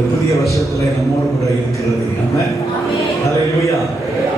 இந்த புதிய வருஷத்துல நம்மோடு கூட இருக்கிறது. ஆமென். ஹல்லேலூயா.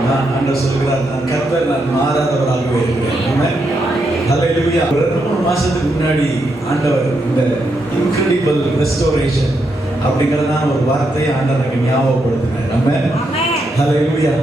நான் ஆண்டவர் சொல்கிறார், நான் கர்த்தர், நான் மாறாதவராகவே இருக்கிறேன். ஆமென். ஹல்லேலூயா. ஒரு 2-3 மாசத்துக்கு முன்னாடி ஆண்டவர் இந்த இன்கிரெடிபிள் ரெஸ்டோரேஷன் அப்படிங்கறதான ஒரு வார்த்தையை ஆண்டவர் எனக்கு ஞாபகப்படுத்தினார். ஆமென். ஹல்லேலூயா.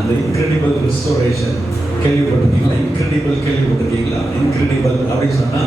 அந்த இன்கிரெடிபிள் ரெஸ்டோரேஷன் கேள்விப்பட்டிருக்கீங்களா? இன்கிரெடிபிள் கேள்விப்பட்டிருக்கீங்களா? இன்கிரெடிபிள் அப்படின்னு சொன்னா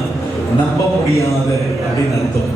நம்ப முடியாத அப்படின்னு அர்த்தம்.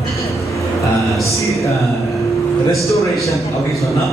ரெஸ்டோரேஷன் அப்படின்னு சொன்னா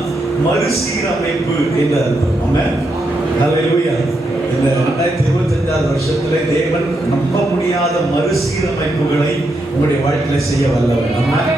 மறுசீரமைப்பு என்று அர்த்தம். ஆமென். ஹல்லேலூயா. இந்த 2025 வருஷத்திலே தேவன் நம்ப முடியாத மறுசீரமைப்புகளை உங்களுடைய வாழ்க்கையில செய்ய வல்லவர். ஆமென்.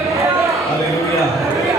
ஹல்லேலூயா.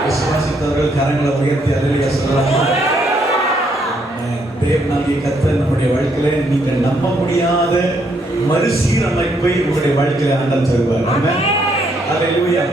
விசுவாசித்தவர்கள் கரங்களை உயர்த்தி அல்லேலூயா சொல்லலாமா? தேவனாகிய கர்த்தர் நம்முடைய வாழ்க்கையில நீங்கள் நம்ப முடியாத மறுசீரமைப்பை உங்களுடைய வாழ்க்கையில ஆண்டவர் தருவார். ஆமென். ஹல்லேலூயா.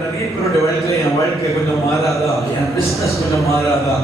நிறைய பேருடைய வாழ்க்கையில என் வாழ்க்கை கொஞ்சம் மாறாதா, என் பிசினஸ் கொஞ்சம் மாறாதா,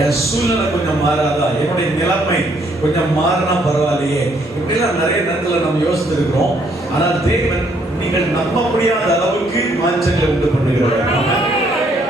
என் சூழ்நிலை கொஞ்சம் மாறாதா, என்னுடைய நிலைமை கொஞ்சம் மாறினா பரவாயில்லையே, இப்படிலாம் நிறைய நேரத்தில் நம்ம யோசித்திருக்கிறோம். ஆனால் தேவன் நீங்கள் நம்ப முடியாத அளவுக்கு மாற்றங்களை உண்டு பண்ணுகிறார்.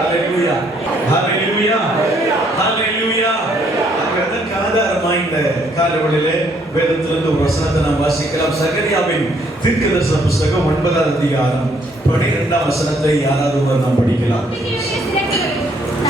ஹல்லேலூயா. ஹல்லேலூயா. ஹல்லேலூயா. அதற்கு ஆதாரமாய் இந்த காலவெளியிலே வேதத்திலிருந்து ஒரு வசனத்தை நாம் வாசிக்கலாம். சகரியாவின் தீர்க்கதரிசன புஸ்தகம் 9ஆம் அதிகாரம் 12ஆம் வசனத்தை யாராவது நாம் படிக்கலாம்.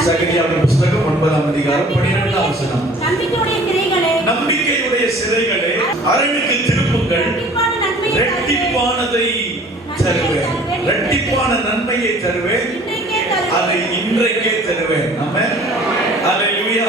சகரியாவின் புஸ்தகம் 9ஆம் அதிகாரம் 12ஆம் வசனம். நம்பிக்கையுடைய சிறைகளே அரணுக்கு திரும்புங்கள், இரட்டிப்பானதை தருவேன். இரட்டிப்பான நன்மையை தருவேன், அதை இன்றைக்கே தருவேன். ஆமென். ஹல்லேலூயா.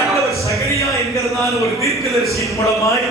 ஆண்டவர் சகரியா என்கிறதான ஒரு தீர்க்கதரிசியின் மூலமாய்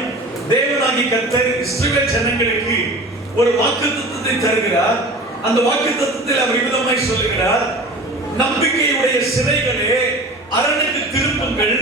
தேவனாகிய கர்த்தர் இஸ்ரவேல் ஜனங்களுக்கு ஒரு வாக்குத்தத்தத்தை தருகிறார். அந்த வாக்குத்தத்தத்தில் அவர் விதமாய் சொல்லுகிறார், நம்பிக்கையுடைய சிறைகளே அரணுக்கு திரும்புங்கள்,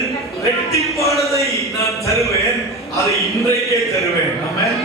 இரட்டிப்பானதை நான் தருவேன், அதை இன்றைக்கே தருவேன். ஆமென்.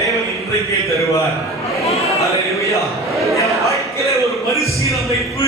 தேவன் இன்றைக்கே தருவார். ஹல்லேலூயா. என் வாழ்க்கையில ஒரு மறுசீரமைப்பு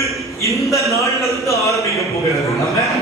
இந்த நாள்ல இருந்து ஆரம்பிக்க போகிறது. ஆமென்.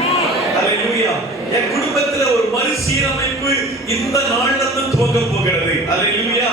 ஹல்லேலூயா. என் குடும்பத்துல ஒரு மறுசீரமைப்பு இந்த நாள்ல இருந்து துவங்க போகிறது. ஹல்லேலூயா.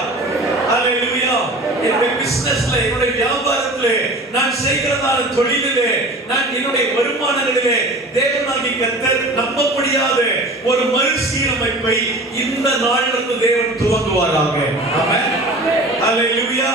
ஹல்லேலூயா. என்னுடைய பிசினஸ்ல, என்னுடைய வியாபாரத்திலே, நான் செய்கிறதான தொழிலிலே, நான் என்னுடைய வருமானங்களிலே தேவனாகிய கர்த்தர் நம்ப முடியாத ஒரு மறுசீரமைப்பை இந்த நாள்ல இருந்து தேவன் துவங்குவாராக. ஆமென். ஹல்லேலூயா.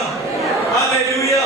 ஹல்லேலூயா.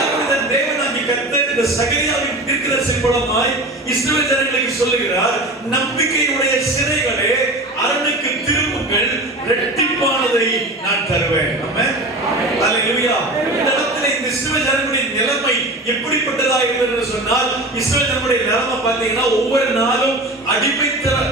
அந்த தேவனாகிய கர்த்தர் இந்த சகரியாவின் தீர்க்கதரிசியின் மூலமாய் இஸ்ரவேல் ஜனங்களுக்கு சொல்லுகிறார், நம்பிக்கையுடைய சிறைகளே அரணுக்கு திரும்புங்கள், இரட்டிப்பானதை நான் தருவேன். ஆமென். ஹல்லேலூயா. இந்த இடத்துல இந்த இஸ்ரவேல் ஜனங்களுடைய நிலைமை எப்படிப்பட்டதா இருந்தது சொன்னால், இஸ்ரவேல் ஜனங்களுடைய நிலைமை பார்த்தீங்கன்னா ஒவ்வொரு நாளும்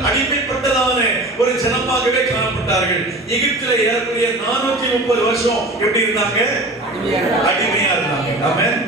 அடிமைப்பட்டதான ஒரு ஜனமாகவே காணப்பட்டார்கள். எகிப்திலே ஏறக்குறைய 430 வருஷம் எப்படி இருந்தாங்க? அடிமையா இருந்தாங்க. ஆமென்.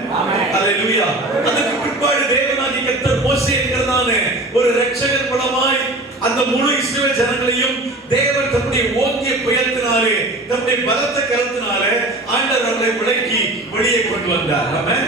ஹல்லேலூயா. அதற்கு பிற்பாடு தேவனாகிய கர்த்தர் மோசே என்கிறதான ஒரு இரட்சகர் மூலமாய் அந்த முழு இஸ்ரவேல் ஜனங்களையும் தேவன் தம்முடைய ஓங்கிய புயத்தினாலே, தம்முடைய பலத்த கரத்தினாலே ஆண்டவர் அவர்களை விலக்கி வெளியே கொண்டு வந்தார். ஆமென்.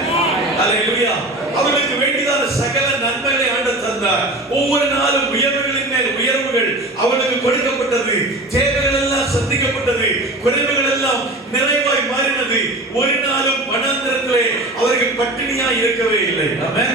ஹல்லேலூயா. அவர்களுக்கு வேண்டியதான சகல நன்மைகளை ஆண்டவர் தந்தார். ஒவ்வொரு நாளும் உயர்வுகளின் மேல் உயர்வுகள் அவர்களுக்கு கொடுக்கப்பட்டது. தேவைகள் எல்லாம் சந்திக்கப்பட்டது. குறைவுகள் எல்லாம் நிறைவாய் மாறினது. ஒரு நாளும் வனாந்திரத்திலே அவர்கள் பட்டினியாய் இருக்கவே இல்லை. ஆமென்.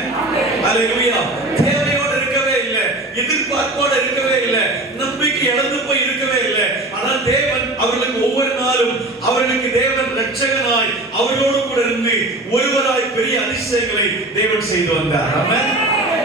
ஹல்லேலூயா. தேவையோடு இருக்கவே இல்லை, எதிர்பார்ப்போடு இருக்கவே இல்லை, நம்பிக்கை இழந்து போய் இருக்கவே இல்லை. ஆனால் தேவன் அவர்களுக்கு ஒவ்வொரு நாளும் அவர்களுக்கு தேவன் இரட்சகனாய் அவர்களோடு கூட இருந்து ஒருவராய் பெரிய அதிசயங்களை தேவன் செய்து வந்தார். ஆமென்.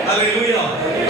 ஹல்லேலூயா.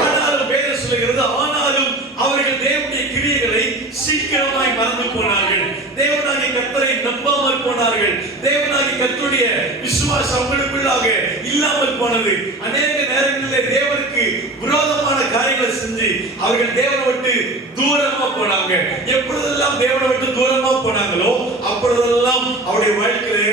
ஆனாலும் வேதம் சொல்லுகிறது, ஆனாலும் அவர்கள் தேவனுடைய கிரியைகளை சீக்கிரமாய் மறந்து போனார்கள். தேவனாகிய கர்த்தரை நம்பாமல் போனார்கள். தேவனாகிய கர்த்தருடைய விசுவாசம் அவங்களுக்குள்ளாக இல்லாமல் போனது. அநேக நேரங்களிலே தேவனுக்கு விரோதமான காரியங்களை செஞ்சு அவர்கள் தேவனை விட்டு தூரமா போனாங்க. எப்பொழுதெல்லாம் தேவனை விட்டு தூரமா போனாங்களோ அப்பொழுதெல்லாம் அவருடைய வாழ்க்கையிலே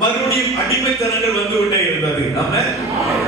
மறுபடியும் அடிமைத்தனங்கள் வந்து கொண்டே இருந்தது. ஆமென்.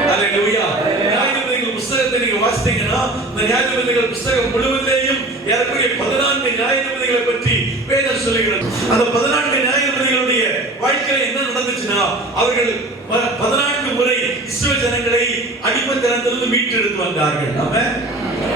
ஹல்லேலூயா. நியாயாதிபதிகள் புத்தகத்தை நீங்க வாசித்தீங்கன்னா, இந்த நியாயாதிபதிகள் புத்தகம் முழுவதிலேயும் ஏறக்குறைய 14 நியாயாதிபதிகளை பற்றி வேதம் சொல்லுகிறது. அந்த 14 நியாயாதிபதிகளுடைய வாழ்க்கையில என்ன நடந்துச்சுன்னா, அவர்கள் 14 முறை இஸ்ரவேல் ஜனங்களை அடிமைத்தனத்திலிருந்து மீட்டெடுத்து வந்தார்கள். ஆமென்.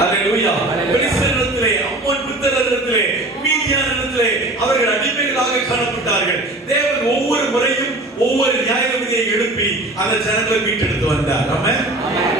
ஹல்லேலூயா. பெலிஸ்தரிடத்திலே, அம்மோன் புத்திரரிடத்திலே, மீதியானிடத்திலே அவர்கள் அடிமைகளாக காணப்பட்டார்கள். தேவன் ஒவ்வொரு முறையும் ஒவ்வொரு நியாயாதிபதியை கழுதையை எழுப்பி அந்த ஜனங்களை மீட்டெடுத்து வந்தார். ஆமென்.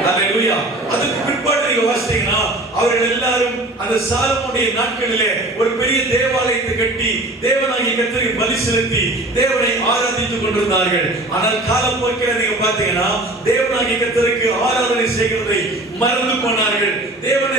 ஹalleluya. அதுக்கு பிற்பாடு நீங்க வாசித்தீங்கன்னா அவர்கள் எல்லாரும் அந்த சாலமோனுடைய நாட்களிலே ஒரு பெரிய தேவாலயத்தை கட்டி தேவனாகிய கர்த்தருக்கு பலி செலுத்தி தேவனை ஆராதித்துக் கொண்டிருந்தார்கள். ஆனால் காலப்போக்கில் நீங்க பார்த்தீங்கன்னா தேவனாகிய கர்த்தருக்கு ஆராதனை செய்கிறதை மறந்து போனார்கள். தேவனை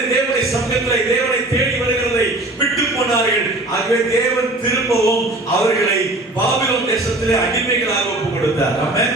சமூகத்தில் தேவனை தேடி வருகிறதை விட்டு போனார்கள். ஆகவே தேவன் திரும்பவும் அவர்களை பாபிலோன் தேசத்திலே அடிமைகளாக ஒப்புக் கொடுத்தார். ஆமென்.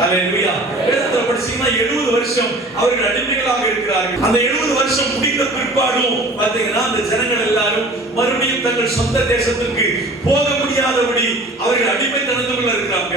ஹalleluya. வேதத்துல படிச்சீங்கன்னா 70 வருஷம் அவர்கள் அடிமைகளாக இருக்கிறார்கள். அந்த 70 வருஷம் முடிந்த பிற்பாடும் பாத்தீங்கன்னா அந்த ஜனங்கள் எல்லாரும் மறுபடியும் தங்கள் சொந்த தேசத்துக்கு போக முடியாதபடி அவர்கள் அடிமைத்தனத்துக்குள்ள இருக்காங்க.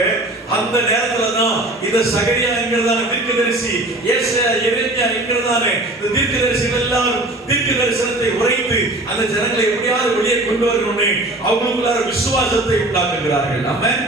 அந்த நேரத்துல தான் இந்த சகரியா என்கிறதான தீர்க்கதரிசி, ஏசாயா, எரேமியா என்கிறதான இந்த தீர்க்கதரிசிகள் எல்லாரும் தீர்க்க தரிசனத்தை உரைத்து அந்த ஜனங்களை எப்படியாவது வெளியே கொண்டு வரணும்னு அவங்களுக்குள்ளார விசுவாசத்தை உண்டாக்குகிறார்கள். ஆமென்.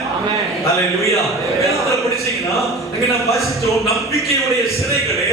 ஹalleluya. வேதத்துல படிச்சீங்கன்னா அங்க நான் வாசிச்சோம், நம்பிக்கையுடைய சிறைகளே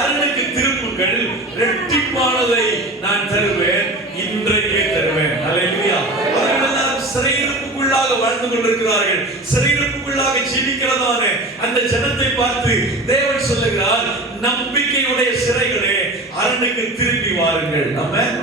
அரணுக்கு திரும்புங்கள், இரட்டிப்பானதை நான் தருவேன், இன்றைக்கே தருவேன். ஹalleluya. அவர்கள் எல்லாம் சிறையிருப்புக்குள்ளாக வாழ்ந்து கொண்டிருக்கிறார்கள். சிறையிருப்புக்குள்ளாக ஜீவிக்கிறதான அந்த ஜனத்தை பார்த்து தேவன் சொல்லுகிறார், நம்பிக்கையுடைய சிறைகளே அரணுக்கு திரும்பி வாருங்கள். ஆமென்.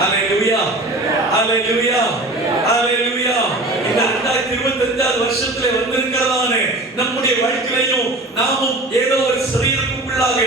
ஹalleluya. ஹalleluya. ஹalleluya. இந்த 2025 வருஷத்திலே வந்திருக்கிறதானே நம்முடைய வாழ்க்கையிலும் நாமும் ஏதோ ஒரு சிறையிருப்புக்குள்ளாக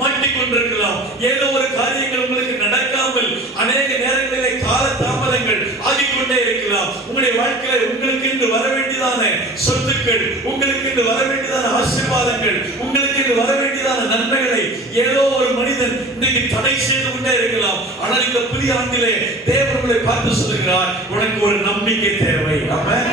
மாட்டிக்கொண்டிருக்கலாம். ஏதோ ஒரு காரியங்கள் உங்களுக்கு நடக்காமல் அநேக நேரங்களிலே கால தாமதங்கள் ஆகிக்கொண்டே இருக்கலாம். உங்களுடைய வாழ்க்கையில உங்களுக்கு என்று வர வேண்டியதான சொத்துக்கள், உங்களுக்கு என்று வர வேண்டியதான ஆசீர்வாதங்கள், உங்களுக்கு என்று வர வேண்டியதான நன்மைகளை ஏதோ ஒரு மனிதன் இன்னைக்கு தடை செய்து கொண்டே இருக்கலாம். ஆனால் இந்த புதிய ஆண்டிலே தேவன் உங்களை பார்த்து சொல்லுகிறார், உனக்கு ஒரு நம்பிக்கை தேவை. ஆமென்.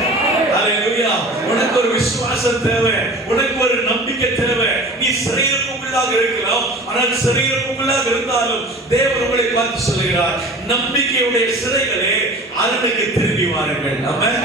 ஹalleluya. உனக்கு ஒரு விசுவாசம் தேவை, உனக்கு ஒரு நம்பிக்கை தேவை. நீ சிறையிருப்புக்குள்ளாக இருக்கலாம், ஆனால் சிறையிருப்புக்குள்ளாக இருந்தாலும் தேவன் உங்களை பார்த்து சொல்லுகிறார், நம்பிக்கையுடைய சிறைகளே அரணுக்கு திரும்பி வாருங்கள். ஆமென்.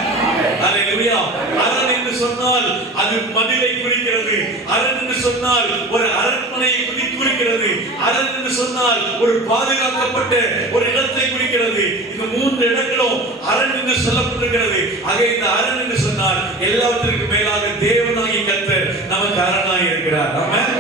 ஹalleluya. அரண் என்று சொன்னால் அது மதிலை குறிக்கிறது. அரண் என்று சொன்னால் ஒரு அரண்மனையை குறிக்கிறது. அரண் என்று சொன்னால் ஒரு பாதுகாக்கப்பட்ட ஒரு இடத்தை குறிக்கிறது. இந்த 3 இடங்களும் அரண் என்று சொல்லப்பட்டிருக்கிறது. ஆக இந்த அரண் என்று சொன்னால் எல்லாவற்றிற்கும் மேலாக தேவனாகிய கர்த்தர் நமக்கு அரணாய் இருக்கிறார். ஆமென்.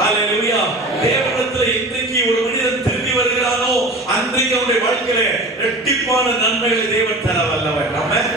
ஹalleluya. தேவனிடத்தில் இன்றைக்கு ஒரு மனிதன் திரும்பி வருகிறானோ அன்றைக்கு அவனுடைய வாழ்க்கையில இரட்டிப்பான நன்மைகளை தேவன் தர வல்லவர். ஆமென்.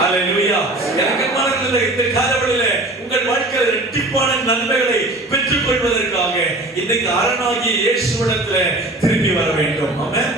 ஹalleluya. எனக்குமானவர்களே, இந்த காலவெளியிலே உங்கள் வாழ்க்கையில இரட்டிப்பான நன்மைகளை பெற்றுக் கொள்வதற்காக இன்னைக்கு அரணாகிய இயேசுவிடத்தில் திரும்பி வர வேண்டும். ஆமென்.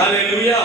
ஹalleluya.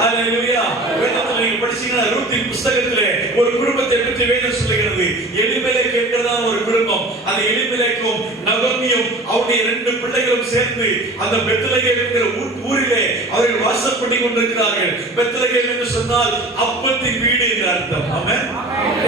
ஹalleluya. வேதத்தில் நீங்க படிச்சீங்கன்னா ரூத்தின் புத்தகத்திலே ஒரு குடும்பத்தை பற்றி வேதம் சொல்லுகிறது. எலிமெலேக் என்கிறதான ஒரு குடும்பம். அந்த எலிமெலேக்கும் நகோமியும் அவருடைய 2 பிள்ளைகளும் சேர்ந்து அந்த பெத்லகேம் என்கிற ஊரிலே அவர்கள் வாசம் பண்ணி கொண்டிருக்கிறார்கள். பெத்லகேம் என்று சொன்னால் அப்பத்தின் வீடு என்று அர்த்தம். ஆமென்.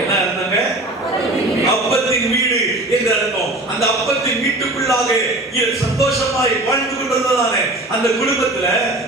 என்ன அர்த்தங்க? அப்பத்தின் வீடு என்று அர்த்தம். அந்த அப்பத்தின் வீட்டுக்குள்ளாக சந்தோஷமாய் வாழ்ந்து கொண்டிருந்ததான அந்த குடும்பத்துல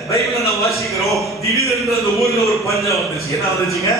பைபிள்ல நாம் வாசிக்கிறோம், திடீரென்று அந்த ஊர்ல ஒரு பஞ்சம் வந்துச்சு. என்ன வந்துச்சுங்க?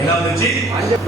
என்ன வந்துச்சு?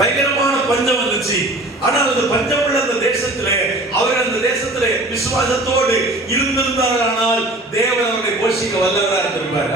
பயங்கரமான பஞ்சம் வந்துச்சு. ஆனால் அந்த பஞ்சம் உள்ள அந்த தேசத்திலே அவர்கள் அந்த தேசத்திலே விசுவாசத்தோடு இருந்திருந்தார்கள். தேவன் அவர்களை போஷிக்க வல்லவராக இருந்திருப்பார்.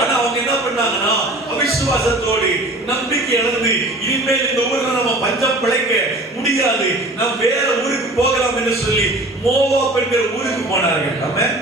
ஆனா அவங்க என்ன பண்ணாங்கன்னா அவிசுவாசத்தோடு நம்பிக்கை இழந்து இனிமேல் இந்த ஊர்ல நம்ம பஞ்சம் பிழைக்க முடியாது, நாம் வேற ஊருக்கு போகலாம் என்று சொல்லி மோவாப் என்கிற ஊருக்கு போனார்கள். ஆமென்.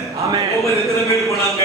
எத்தனை பேர் போனாங்க?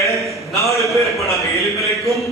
4 பேர் போனாங்க. எலிமெலேக்கும்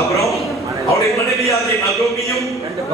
அப்புறம் அவருடைய மனைவியாகிய நகோமியும்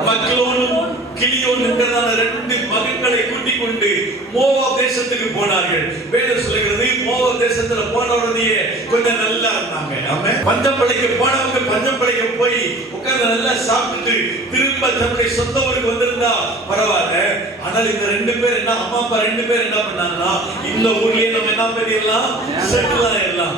மக்லோனும் கிலியோன் என்கிறதான 2 மகன்களை கூட்டிக் கொண்டு மோவாப் தேசத்துக்கு போனார்கள். வேதம் சொல்லுகிறது, மோவாப் தேசத்துல போன உடனே கொஞ்சம் நல்லா இருந்தாங்க. ஆமென். பஞ்சம் பிழைக்க போனவங்க பஞ்சம் பிழைக்க போய் உட்கார்ந்து நல்லா சாப்பிட்டுட்டு திரும்ப தன்னுடைய சொந்த ஊருக்கு வந்திருந்தா பரவாயில்ல. ஆனால் இந்த 2 பேர் என்ன, அம்மா அப்பா 2 பேர் என்ன பண்ணாங்கன்னா, இந்த ஊர்லயே நம்ம என்ன பண்ணிடலாம், செட்டில் ஆயிடலாம்.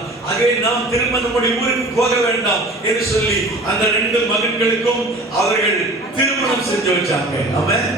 ஆகவே நாம் திரும்ப நம்முடைய ஊருக்கு போக வேண்டாம் என்று சொல்லி அந்த 2 மகன்களுக்கும் அவர்கள் திருமணம் செஞ்சு வச்சாங்க. ஆமென்.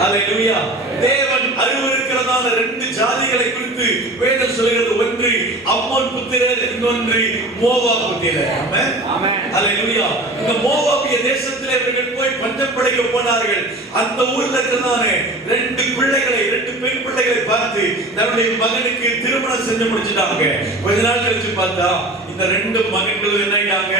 ஹalleluya. தேவன் அறிவிருக்கிறதான 2 ஜாதிகளை குறித்து வேதம் சொல்கிறது. ஒன்று அம்மோன் புத்திரர், இன்னொன்று மோவாப் புத்திரர். ஆமென். ஹalleluya. இந்த மோவாபிய தேசத்திலே இவர்கள் போய் பஞ்சம் பிழைக்க போனார்கள். அந்த ஊர்ல இருக்கிறதான 2 பிள்ளைகளை, 2 பெண் பிள்ளைகளை பார்த்து தன்னுடைய மகனுக்கு திருமணம் செஞ்சு முடிச்சிட்டாங்க. கொஞ்ச நாள் கழிச்சு பார்த்தா இந்த 2 மகன்கள் என்ன ஆயிட்டாங்க?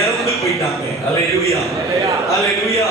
இறந்து போயிட்டாங்க. அல்லேலூயா, அல்லேலூயா,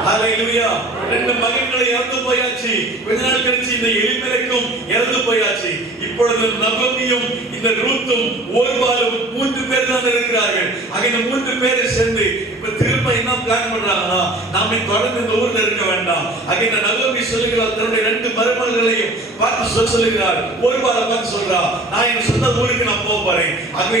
அல்லேலூயா. 2 மகன்களை இறந்து போயாச்சு. கொஞ்ச நாள் கழிச்சு இந்த எலிமெலக்கும் இறந்து போயாச்சு. இப்பொழுது நகோமியும் இந்த ரூத்தும் ஓர்பாலும் 3 பேர் தான் இருக்கிறார்கள். ஆக இந்த 3 பேரை சேர்ந்து இப்ப திரும்ப என்ன பிளான் பண்றாங்கன்னா, நாம தொடர்ந்து இந்த ஊர்ல இருக்க வேண்டாம். ஆக இந்த நகோமி சொல்லுகிறார், தன்னுடைய 2 மருமகளையும் பார்த்து சொல்லுகிறார். ஓர்பாலை பார்த்து சொல்றா, நான் என் சொந்த ஊருக்கு நான் போக போறேன். ஆகவே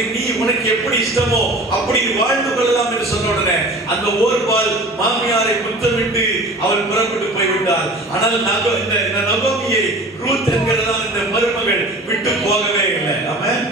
நீ உனக்கு எப்படி இஷ்டமோ அப்படி வாழ்ந்து கொள்ளலாம் என்று சொன்ன உடனே அந்த ஓர்பால் மாமியாரை முத்தமிட்டு அவள் புறப்பட்டு போய்விட்டார். ஆனால் இந்த நகோமியை ரூத் என்கிறதான இந்த மருமகள் விட்டு போகவே இல்லை. ஆமென்.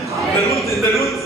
இந்த ரூத்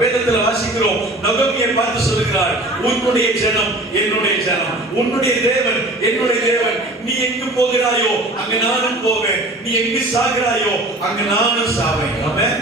வேதத்தில் வாசிக்கிறோம், நகோமியை பார்த்து சொல்லுகிறார், உன்னுடைய ஜனம் என்னுடைய ஜனம், உன்னுடைய தேவன் என்னுடைய தேவன். நீ எங்கு போகிறாயோ அங்கு நானும் போவேன், நீ எங்கு சாகிறாயோ அங்கு நானும் சாவேன். ஆமென்,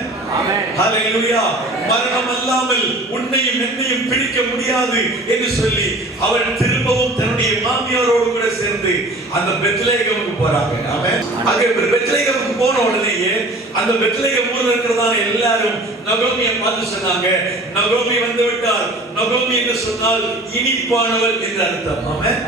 ஹல்லேலூயா. மரணம் அல்லாமல் உன்னையும் என்னையும் பிரிக்க முடியாது என்று சொல்லி அவள் திரும்பவும் தன்னுடைய மாமியாரோடு கூட சேர்ந்து அந்த பெத்லகேமுக்கு போறாங்க. ஆமென். அங்கே பெத்லகேமுக்கு போன உடனேயே அந்த பெத்லகேம் ஊர்ல இருக்கிறதான எல்லாரும் நகோமியை பார்த்து சொன்னாங்க, நகோமி வந்து விட்டார். நகோமி என்று சொன்னால் இனிப்பானவள் என்று அர்த்தம். ஆமென்,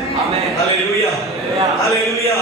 ஹல்லேலூயா, ஹல்லேலூயா.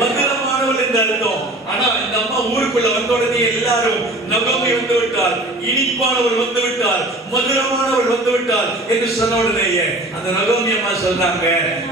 மதுரமானவள் என்று அர்த்தம். ஆனா இந்த அம்மா ஊருக்குள்ள வந்த உடனே எல்லாரும் நகோமி வந்து விட்டார், இனிப்பானவள் வந்து விட்டார், மதுரமானவள் வந்து விட்டார் என்று சொன்ன உடனேயே அந்த நகோமி அம்மா சொல்றாங்க,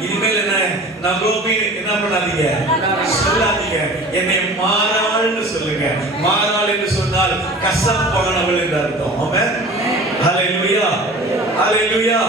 இனிமேல் என்ன நகோமி என்ன பண்ணாதீங்க, சொல்லாதீங்க, என்னை மாறாள்னு சொல்லுங்க. மாறாள் என்று சொன்னால் கசப்பானவள் என்று அர்த்தம். ஆமென், ஹல்லேலூயா, ஹல்லேலூயா,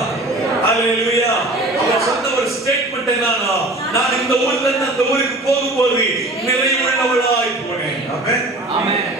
ஹல்லேலூயா. அவர் சொன்ன ஒரு ஸ்டேட்மென்ட் என்னன்னா, நான் இந்த ஊர்ல இருந்து அந்த ஊருக்கு போகும்போது நிறைவுள்ளவளாய் போனேன். ஆமென்,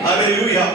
ஹல்லேலூயா,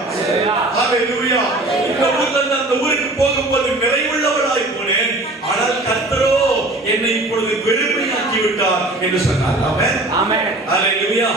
ஹல்லேலூயா. இந்த ஊர்ல இருந்து அந்த ஊருக்கு போகும்போது நிறைவுள்ளவளாய் போனேன். ஆனால் கர்த்தரோ என்னை இப்பொழுது வெறுமையாக்கி விட்டார் என்று சொன்னார். ஆமென், ஹல்லேலூயா,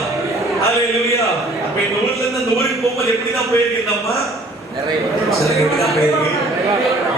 ஹல்லேலூயா. அப்ப இந்த ஊர்ல இருந்து அந்த ஊருக்கு போகும்போது எப்படிதான் போயிருக்கு அம்மா?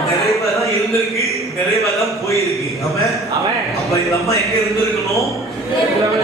நிறைவாதான் இருந்திருக்கு, நிறைவாதான் போயிருக்கு. அப்ப இந்த அம்மா எங்க இருந்திருக்கணும்?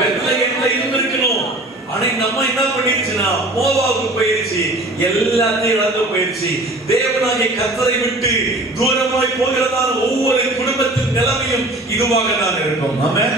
பெத்லகேம்ல இருந்திருக்கணும். ஆனா இந்த அம்மா என்ன பண்ணிருச்சுன்னா மோவாவுக்கு போயிருச்சு, எல்லாத்தையும் இழந்து போயிருச்சு. தேவனாகிய கர்த்தரை விட்டு தூரமாய் போகிறதான ஒவ்வொரு குடும்பத்தின் நிலைமையும் இதுவாக தான் இருக்கும். ஆமென்,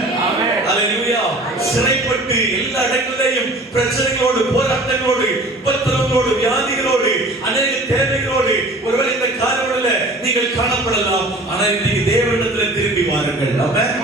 ஹல்லேலூயா. சிறைப்பட்டு எல்லா இடங்களிலேயும் பிரச்சனைகளோடு, போராட்டங்களோடு, உபத்திரவங்களோடு, வியாதிகளோடு, அநேக தேவைகளோடு ஒருவேளை இந்த காலவெளியில் நீங்கள் காணப்படலாம். ஆனால் இன்னைக்கு தேவனிடத்தில் திரும்பி வாருங்கள். ஆமென்,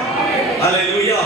ஹல்லேலூயா.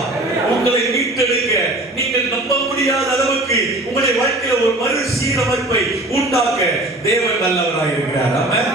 உங்களை மீட்டெடுக்க நீங்கள் நம்ப முடியாத அளவுக்கு உங்களுடைய வாழ்க்கையில ஒரு மறுசீரமைப்பை உண்டாக்க தேவன் நல்லவராய் இருக்கிறார். ஆமென்,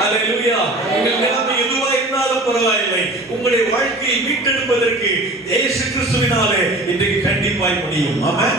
ஹல்லேலூயா. உங்கள் நிலைமை எதுவா இருந்தாலும் பரவாயில்லை, உங்களுடைய வாழ்க்கையை மீட்டெடுப்பதற்கு இயேசு கிறிஸ்துவினாலே இன்றைக்கு கண்டிப்பாய் முடியும். ஆமென்,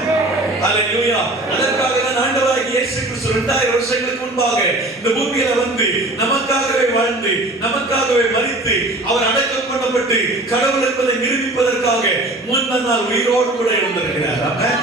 ஹல்லேலூயா. அதற்காக தான் ஆண்டவராகிய இயேசு கிறிஸ்து 2000 வருஷங்களுக்கு முன்பாக இந்த பூமியில வந்து நமக்காகவே வாழ்ந்து நமக்காகவே மரித்து அவர் அடக்கம் பண்ணப்பட்டு கடவுள் என்பதை நிரூபிப்பதற்காக முந்தின நாள் உயிரோடு கூட இருந்திருக்கிறார். ஆமென்.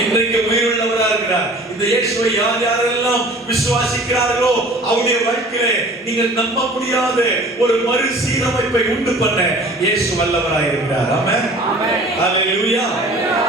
இன்றைக்கு உயிருள்ளவரா இருக்கிறார். இந்த இயேசுவை யார் யாரெல்லாம் விசுவாசிக்கிறார்களோ அவருடைய வாழ்க்கையிலே நீங்கள் நம்ப முடியாத ஒரு மறுசீரமைப்பை உண்டு பண்ண இயேசு வல்லவராய் இருக்கிறார். ஆமென், ஹல்லேலூயா,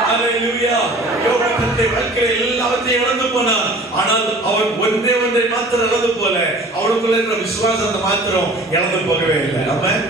ஹல்லேலூயா. யோபு தன்னுடைய வாழ்க்கையில எல்லாவற்றையும் இழந்து போனார். ஆனால் அவன் ஒன்றை மாத்திரம் இழந்து போல, அவளுக்குள்ள இருக்கிற விசுவாசத்தை மாத்திரம் இழந்து போகவே இல்லை. ஆமென்,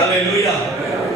ஹல்லேலூயா,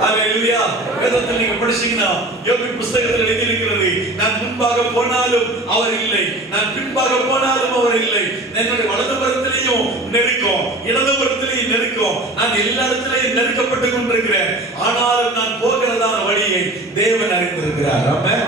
ஹல்லேலூயா. வேதத்தில் நீங்க படிச்சீங்கன்னா யோபின் புத்தகத்தில் எழுதியிருக்கிறது, நான் முன்பாக போனாலும் அவர் இல்லை, நான் பின்பாக போனாலும் அவர் இல்லை. என்னுடைய வலதுபுறத்திலேயும் நெருக்கம், இடதுபுறத்திலேயும் நெருக்கம், நான் எல்லா இடத்திலேயும் நெருக்கப்பட்டு கொண்டிருக்கிறேன். ஆனாலும் நான் போகிறதான வழியை தேவன் அறிந்திருக்கிறார். ஆமென்,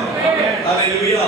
ஹல்லேலூயா.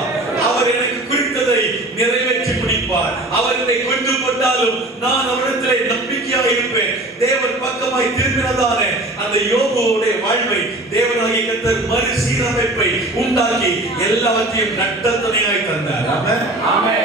அவர் எனக்கு குறித்ததை நிறைவேற்றி முடிப்பார். அவர் என்னை கொன்று போட்டாலும் நான் அவரிடத்திலே நம்பிக்கையாக இருப்பேன். தேவன் பக்கமாய் திரும்பினதானே அந்த யோபுவுடைய வாழ்வை தேவனாகிய கர்த்தர் மறுசீரமைப்பை உண்டாக்கி எல்லாவற்றையும் நட்டத்தனையாய் தந்தார். ஆமென்,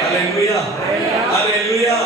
ஹல்லேலூயா, ஹல்லேலூயா,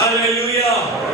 ஹல்லேலூயா.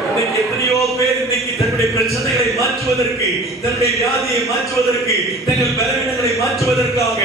இன்னைக்கு எத்தனையோ பேர் இன்னைக்கு தன்னுடைய பிரச்சனைகளை மாற்றுவதற்கு, தன்னுடைய வியாதியை மாற்றுவதற்கு, தங்கள் பலவீனங்களை மாற்றுவதற்காக,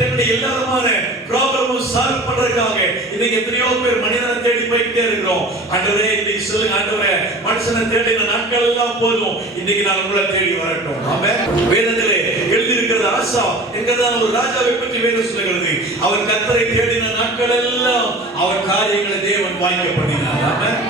தன்னுடைய எல்லாருமான ப்ராப்ளமும் சால்வ் பண்றதுக்காக இன்னைக்கு எத்தனையோ பேர் மனிதனை தேடி போயிட்டே இருக்கிறோம். ஆண்டவரே இன்னைக்கு சொல்லுங்க, ஆண்டவரே மனுஷனை தேடின நாட்கள் எல்லாம் போதும், இன்னைக்கு நான் உங்களை தேடி வரட்டும். ஆமென். வேதத்திலே எழுதியிருக்கிற இப்பொழுது ஆசா என்கிறதான ஒரு ராஜாவை பற்றி வேதம் சொல்லுகிறது. அவர் கர்த்தரை தேடின நாட்கள் எல்லாம் அவர் காரியங்களை தேவன் வாய்க்க பண்ணினார். ஆமென்.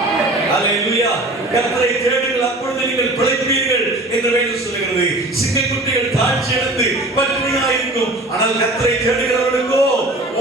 அல்லேலூயா. கர்த்தரை தேடுங்கள், அப்பொழுது நீங்கள் பிழைப்பீர்கள் என்று வேதம் சொல்லுகிறது. சிங்கக்குட்டிகள் தாழ்ச்சி அடைந்து பட்டினியாக இருக்கும், ஆனால் கர்த்தரை தேடுகிறவர்களுக்கோ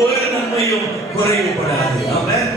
ஒரு நன்மையும் குறைவுபடாது. ஆமென்.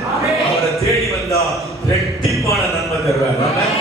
அவரை தேடி வந்தா இரட்டிப்பான நன்மை தருவார். ஆமென்.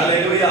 அல்லேலூயா.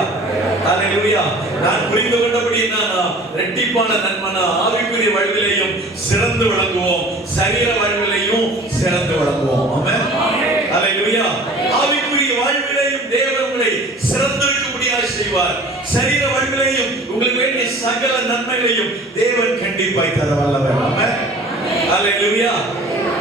அல்லேலூயா. நான் புரிந்து கொண்டபடி என்னன்னா, இரட்டிப்பான நன்மைனா ஆவிக்குரிய வாழ்விலையும் சிறந்து விளங்குவோம், சரீர வாழ்விலையும் சிறந்து விளங்குவோம். ஆமென். அல்லேலூயா. ஆவிக்குரிய வாழ்விலையும் தேவன் உங்களை சிறந்திருக்கும்படியாக செய்வார். சரீர வாழ்விலையும் உங்களுக்கு வேண்டிய சகல நன்மைகளையும் தேவன் கண்டிப்பாய் தர வல்லவர். ஆமென். அல்லேலூயா.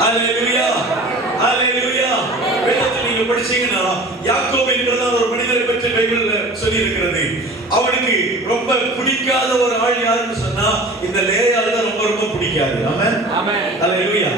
அல்லேலூயா. அல்லேலூயா. வேதத்தில் நீங்க படிச்சீங்கன்னா யாக்கோபு என்கிறதான ஒரு மனிதரை பற்றி பைபிள்ல சொல்லி இருக்கிறது. அவனுக்கு ரொம்ப பிடிக்காத ஒரு ஆள் யாருன்னு சொன்னா இந்த லேயாள் தான் ரொம்ப பிடிக்காது. ஆமென். ஆமென். அல்லேலூயா.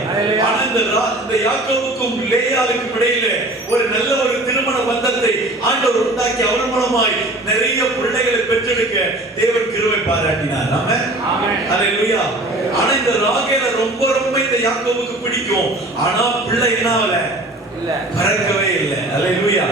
ஆனா இந்த யாக்கோபுக்கும் லேயாளுக்கும் இடையில ஒரு நல்ல ஒரு திருமண பந்தத்தை ஆண்டவர் உண்டாக்கி அவர் மூலமாய் நிறைய பிள்ளைகளை பெற்றெடுக்க தேவன் கிருபை பாராட்டினார். ஆமென். ஆமென். அல்லேலூயா. ஆனா இந்த ராகேலை ரொம்ப இந்த யாக்கோபுக்கு பிடிக்கும். ஆனா பிள்ளை என்னாவல பறக்கவே இல்லை. அல்லேலூயா.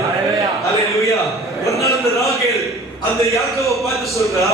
அல்லேலூயா. ஒரு நாள் இந்த ராகேல் அந்த யாக்கோபை பார்த்து சொல்றா,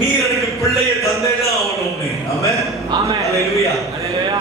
நீர் எனக்கு பிள்ளையை தந்தேனா ஆவணும்னு. ஆமென். ஆமென். அல்லேலூயா.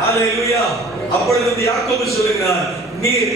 அல்லேலூயா. அப்பொழுது இந்த யாக்கோபு சொல்லுகிறார், நீர்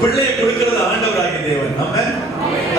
பிள்ளையை கொடுக்கிறது ஆண்டவராகிய தேவன். ஆமென்.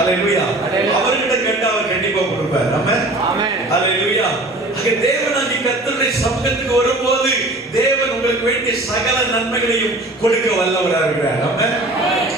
அல்லேலூயா. அவர்கிட்ட கேட்டா அவர் கண்டிப்பா கொடுப்பார். ஆமென். ஆமென். அல்லேலூயா. தேவனாகிய கர்த்தருடைய சமூகத்துக்கு வரும்போது தேவன் உங்களுக்கு வேண்டிய சகல நன்மைகளையும் கொடுக்க வல்லவராக இருக்கிறார். ஆமென்.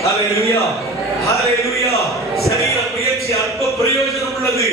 அல்லேலூயா. அல்லேலூயா. சரீர முயற்சி அற்ப பிரயோஜனம் உள்ளது.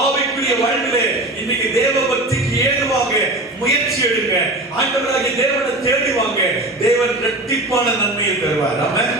ஆவிக்குரிய வாழ்விலே இன்னைக்கு தேவ பக்திக்கு ஏதுவாக முயற்சி எடுங்க. ஆண்டவராகிய தேவனை தேடி வாங்க. தேவன் இரட்டிப்பான நன்மையை தருவார். ஆமென்.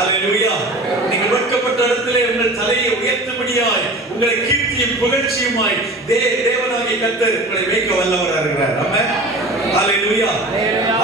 அல்லேலூயா. நீங்கள் வெட்கப்பட்ட இடத்திலே உங்கள் தலையை உயர்த்தும்படியாய் உங்களை கீர்த்தியும் புகழ்ச்சியுமாய் தேவனாகிய கர்த்தர் உங்களை வைக்க வல்லவராக இருக்கிறார். ஆமென். அல்லேலூயா.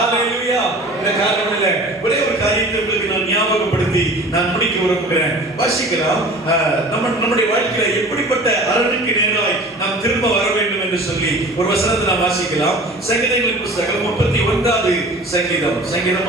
அல்லேலூயா. இந்த காரணத்திலே ஒரே ஒரு காரியத்தை உங்களுக்கு நான் ஞாபகப்படுத்தி நான் முடிக்க விரும்புகிறேன். வாசிக்கலாம். நம்முடைய வாழ்க்கையில எப்படிப்பட்ட அரணுக்கு நேராய் நாம் திரும்ப வர வேண்டும் என்று சொல்லி ஒரு வசனத்தை நாம் வாசிக்கலாம். சங்கீதங்களின் புத்தகம் 31வது சங்கீதம்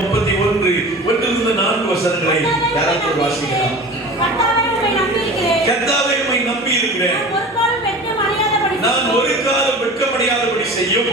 31 1 4 வசனங்களை யாராவது வாசிக்கலாம். கர்த்தாவே உம்மை நம்பி இருக்கிறேன், நான் ஒரு காலம் வெட்கமடையாதபடி செய்யும்.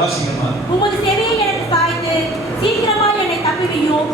வாசிக்கமா. உமது செவியை எனக்கு சாய்த்து சீக்கிரமாய் என்னை தப்புவியும்.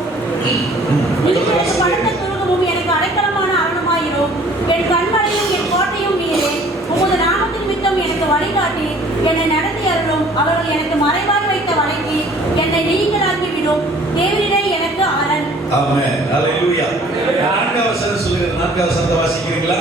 படுத்த துருகமும் எனக்கு அடைக்கலமான அரணமாயிரும். என் கண்மலையும் என் கோட்டையும் நீரே. உமது நாமத்தின் மித்தம் எனக்கு வழிகாட்டி என்னை நடத்தி அருளும். அவர்கள் எனக்கு மறைவாய் வைத்த வலைக்கு என்னை நீங்களாக்கி விடும். தேவரீரே எனக்கு அரண். ஆமென். அல்லேலூயா. 4வது வசனம் சொல்லுங்க. 4வது வசனத்தை வாசிக்கிறீங்களா?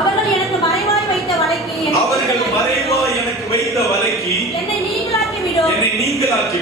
அவர்கள் எனக்கு மறைவாய் வைத்த வலைக்கு என்னை நீங்களாக்கி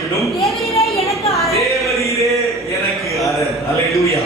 விடும். தேவரீரே எனக்கு அரண். தேவரீரே எனக்கு அரண். அல்லேலூயா.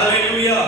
அல்லேலூயா.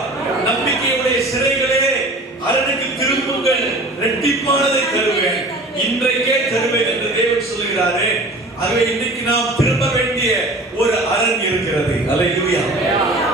நம்பிக்கையுடைய சிறைகளே அரணுக்கு திரும்புங்கள், இரட்டிப்பானதை தருவேன், இன்றைக்கே தருவேன் என்று தேவன் சொல்லுகிறாரே. ஆகவே இன்னைக்கு நாம் திரும்ப வேண்டிய ஒரு அரண் இருக்கிறது. அல்லேலூயா.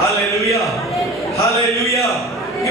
அல்லேலூயா. அல்லேலூயா.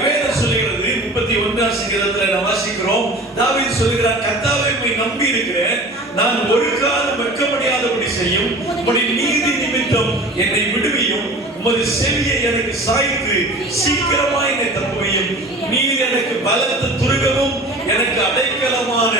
வேதம் சொல்லுகிறது 31ஆம் சங்கீதத்தில் நாம் வாசிக்கிறோம். தாவீது சொல்கிறார், கர்த்தாவே உம்மை நம்பி இருக்கிறேன், நான் ஒரு காலம் வெட்கமடையாதபடி செய்யும். உம்முடைய நீதி நிமித்தம் என்னை விடுவியும். உமது செவியை எனக்கு சாய்த்து சீக்கிரமாய் என்னை தப்புவியும். நீர் எனக்கு பலத்த துருகமும் எனக்கு அடைக்கலமான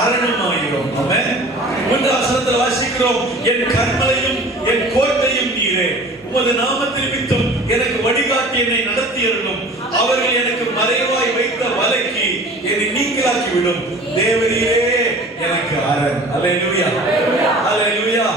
அரணுமாயிரும். ஆமென். 1ஆம் வசனத்தில் வாசிக்கிறோம், என் கண்மலையும் என் கோட்டையும் நீரே. உமது நாமத்தின் நிமித்தம் எனக்கு வழிகாட்டி என்னை நடத்தி அருளும். அவர்கள் எனக்கு மறைவாய் வைத்த வலைக்கு என்னை நீங்களாக்கி விடும். தேவரீரே எனக்கு அரண். அல்லேலூயா. அல்லேலூயா.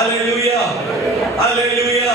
அல்லேலூயா. அல்லேலூயா.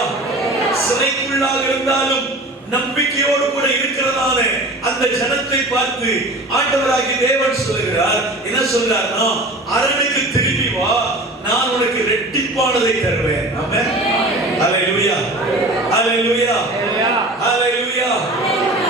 சிறைக்குள்ளாக இருந்தாலும் நம்பிக்கையோடு கூட இருக்கிறதான அந்த ஜனத்தை பார்த்து ஆண்டவராகிய தேவன் சொல்லுகிறார், என்ன சொல்றார்னா, அரணுக்கு திரும்பி வா, நான் உனக்கு இரட்டிப்பானதை தருவேன். ஆமென். அல்லேலூயா. அல்லேலூயா. அல்லேலூயா.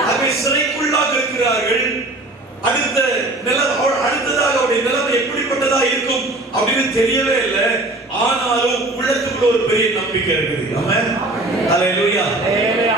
அங்கே சிறைக்குள்ளாக இருக்கிறார்கள். அடுத்ததாக அவருடைய நிலைமை எப்படிப்பட்டதா இருக்கும் அப்படின்னு தெரியவே இல்லை. ஆனாலும் உள்ளத்துக்குள்ள ஒரு பெரிய நம்பிக்கை இருக்குது. ஆமென். அல்லேலூயா.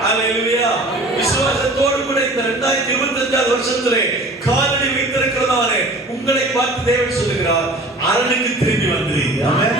அல்லேலூயா. விசுவாசத்தோடு கூட இந்த 2025 வருஷத்திலே காலடி வைத்திருக்கிறதானே உங்களை பார்த்து தேவன் சொல்லுகிறார், அரணுக்கு திரும்பி வந்து. ஆமென்.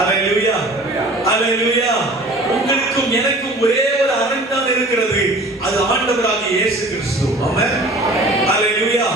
அல்லேலூயா, அல்லேலூயா. உங்களுக்கும் எனக்கும் ஒரே ஒரு அரண் தான் இருக்கிறது, அது ஆண்டவராகிய இயேசு கிறிஸ்து. ஆமென். அல்லேலூயா.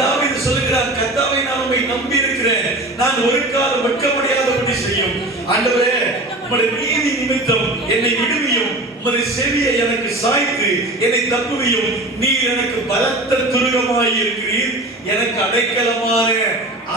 தாவீது சொல்லுகிறார், கர்த்தாவை நான் உம்மை நம்பி இருக்கிறேன், நான் ஒரு காலம் வெட்கப்படாதபடி செய்யும். ஆண்டவரே, உம்முடைய நீதி நிமித்தம் என்னை விடுவியும், உம்முடைய செவியை எனக்கு சாய்த்து என்னை தப்புவியும். நீர் எனக்கு பலத்த துருகமாய் இருக்கிறீர், எனக்கு அடைக்கலமான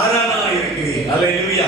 அரணாய் இருக்கிறீர். அல்லேலூயா,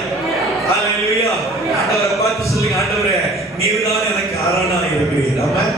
அல்லேலூயா. ஆண்டவரை பார்த்து சொல்லுங்க, ஆண்டவரே நீர்தான் எனக்கு அரணாய் இருக்கிறீர். ஆமென்.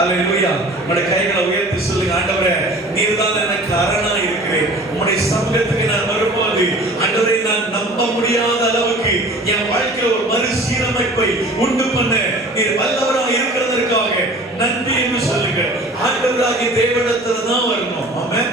அல்லேலூயா. உங்களுடைய கைகளை உயர்த்தி சொல்லுங்க, ஆண்டவரே நீர்தான் எனக்கு அரணாய் இருக்கிறீர். உம்முடைய சமூகத்துக்கு நான் வரும்போது ஆண்டவரே, நான் நம்ப முடியாத அளவுக்கு என் வாழ்க்கையில் ஒரு மறுசீரமைப்பை உண்டு பண்ண நீர் வல்லவராக இருக்கிறதற்காக நன்றி என்று சொல்லுங்க. ஆண்டவராகிய தேவனிடத்துல தான் வரணும். ஆமென்.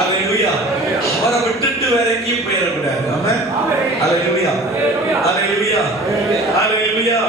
அல்லேலூயா. அவரை விட்டுட்டு வேற எங்கேயும் போயிடக்கூடாது. ஆமென். அல்லேலூயா, அல்லேலூயா, அல்லேலூயா.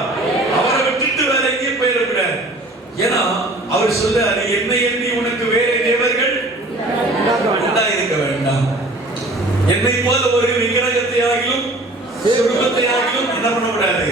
அவரை விட்டுட்டு வேற எங்கேயும் போயிடக்கூடாது. ஏன்னா அவர் சொல்றாரு, என்னை எண்ணி உனக்கு வேற தேவர்கள் உண்டாயிருக்க வேண்டாம். என்னை போல ஒரு விக்கிரகத்தை ஆகிலும் சுரூபத்தை ஆகிலும் என்ன பண்ணக்கூடாது,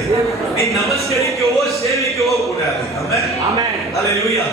நீ நமஸ்கரிக்கவோ சேவிக்கவோ கூடாது. ஆமென். ஆமென். அல்லேலூயா,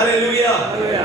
அல்லேலூயா.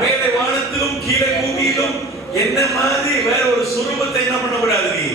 மேலே வானத்திலும் கீழே பூமியிலும் என்ன மாதிரி வேற ஒரு சுரூபத்தை என்ன பண்ணக்கூடாது, நீ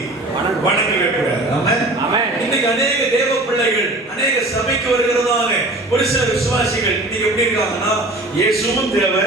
வணங்கவே கூடாது. ஆமென். ஆமென். இன்னைக்கு அநேக தேவ பிள்ளைகள், அநேக சபைக்கு வருகிறதான ஒரு சில விசுவாசிகள் இன்னைக்கு எப்படி இருக்காங்கன்னா, இயேசுவும் தேவ,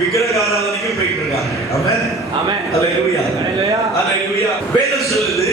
விக்கிரக ஆராதனைக்கு போயிட்டு இருக்காங்க. ஆமென். ஆமென். அல்லேலூயா, அல்லேலூயா, அல்லேலூயா. வேதம் சொல்லுது,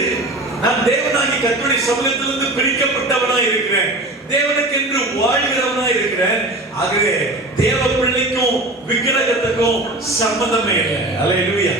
நான் தேவனாகிய கர்த்தருடைய சமூகத்திலிருந்து பிரிக்கப்பட்டவனாய் இருக்கிறேன், தேவனுக்கென்று வாழ்கிறவனாய் இருக்கிறேன். ஆகவே தேவ பிள்ளைக்கும் விக்கிரகத்துக்கும் சம்பந்தமே இல்லை. அல்லேலூயா,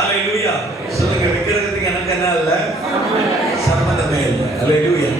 அல்லேலூயா. சொல்லுங்க, விக்கிரகத்துக்கு எனக்கு என்ன இல்ல, சம்பந்தமே இல்லை. அல்லேலூயா,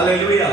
அல்லேலூயா.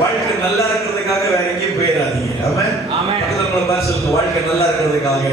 வாழ்க்கை நல்லா இருக்கிறதுக்காக வேற எங்கேயும் போயிடாதீங்க. ஆமென். பக்கத்துல பேசுறது, வாழ்க்கை நல்லா இருக்கிறதுக்காக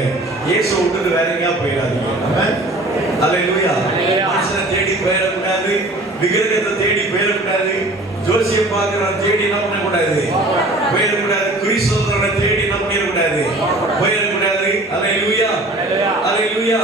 இயேசுவை விட்டுட்டு வேற எங்கேயும் போயிடாதீங்க. ஆமென். அல்லேலூயா. மனுஷனை தேடி போயிடக்கூடாது, விக்கிரகத்தை தேடி போயிடக்கூடாது, ஜோசியம் பார்க்கிறவன் தேடி என்ன பண்ணக்கூடாது, போயிடக்கூடாது, குறி சொல்றவனை தேடி என்ன பண்ணிடக்கூடாது, போயிடக்கூடாது. அல்லேலூயா, அல்லேலூயா.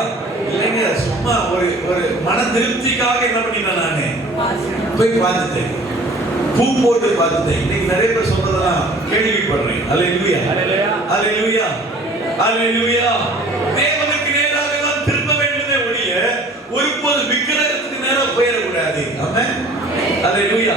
இல்லைங்க, சும்மா ஒரு மன திருப்திக்காக என்ன பண்ணினேன், நானு போய் பார்த்துட்டேன், பூ போட்டு பார்த்துட்டேன். இன்னைக்கு நிறைய பேர் சொல்றதெல்லாம் கேள்விப்படுறேன். அல்லேலூயா, அல்லேலூயா, அல்லேலூயா. தேவனுக்கு நேராக தான் திரும்ப வேண்டுமே ஒழிய ஒருபோது விக்கிரகத்துக்கு நேரா போயிடக்கூடாது. ஆமென். அல்லேலூயா.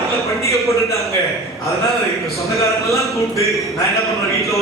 ஊர்ல பண்டிகை போட்டுட்டாங்க, அதனால எங்க சொந்தக்காரங்க எல்லாம் கூப்பிட்டு நான் என்ன பண்றேன், வீட்டுல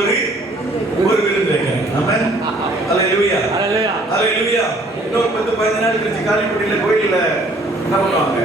ஒரு விருந்து வைக்கிறேன். ஆமென். அல்லேலூயா, அல்லேலூயா. இன்னொரு 10-15 நாள் கழிச்சு காளிப்பட்டியில கோயில்ல என்ன பண்ணுவாங்க,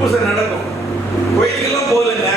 பூசை நடக்கும். கோயிலுக்கெல்லாம் போகலங்க,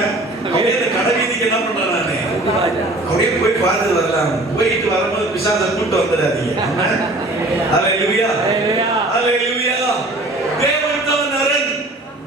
அப்படியே அந்த கடை வீதிக்கு என்ன பண்றேன், நானு அப்படியே போய் பார்த்து வரலாம். போயிட்டு வரும்போது பிசாசை கூட்டு வந்துடாதீங்க. அல்லேலூயா, அல்லேலூயா. தேவன் தான் அரண்,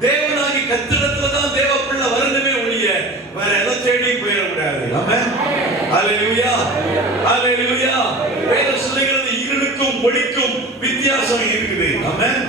தேவனாகி கர்த்தரிடத்துல தான் தேவ பிள்ளை வரணுமே ஒழிய வேற எதை தேடி போயிடக்கூடாது. ஆமென். அல்லேலூயா, அல்லேலூயா. வேதம் சொல்லுகிறது, இருளுக்கும் ஒளிக்கும் வித்தியாசம் இருக்குது. ஆமென்.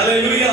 அல்லேலூயா,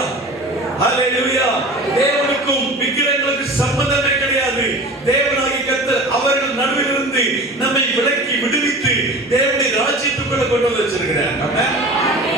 அல்லேலூயா. தேவனுக்கும் விக்கிரகங்களுக்கு சம்பந்தமே கிடையாது. தேவனாகிய கர்த்தர் அவர்கள் நடுவில் இருந்து நம்மை விலக்கி விடுவித்து தேவனுடைய ராஜ்யத்துக்குள்ள கொண்டு வந்து வச்சிருக்கிறார். ஆமென்.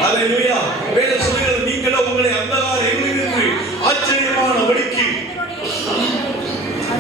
அல்லேலூயா. வேதம் சொல்லுகிறது, நீங்களோ உங்களை அந்தகார இருளிலிருந்து ஆச்சரியமான ஒளிக்கு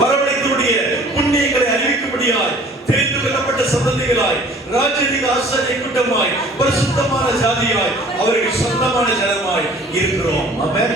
வரவழைத்தவருடைய புண்ணியங்களை அறிவிக்கும்படியாய் தெரிந்து கொள்ளப்பட்ட சந்ததிகளாய், ராஜரீக ஆசாரிய கூட்டமாய், பரிசுத்தமான ஜாதியாய், அவருக்கு சொந்தமான ஜனமாய் இருக்கிறோம். ஆமென்.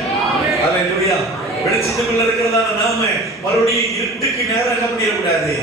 அல்லேலூயா. வெளிச்சத்துக்குள்ள இருக்கிறதான நாம மறுபடியும் இருட்டுக்கு நேரா என்ன பண்ணிடக்கூடாது,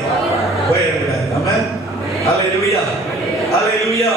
போயிடக்கூடாது. ஆமென். அல்லேலூயா, அல்லேலூயா.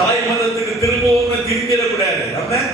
தாய் மதத்துக்கு திரும்பவும் திரும்பிடக்கூடாது. ஆமென்.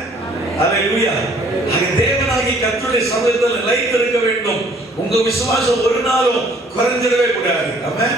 அல்லேலூயா. தேவனாகிய கர்த்தருடைய சமூகத்தில் நிலைத்திருக்க வேண்டும். உங்க விசுவாசம் ஒரு நாளும் குறைஞ்சிடவே கூடாது. ஆமென்.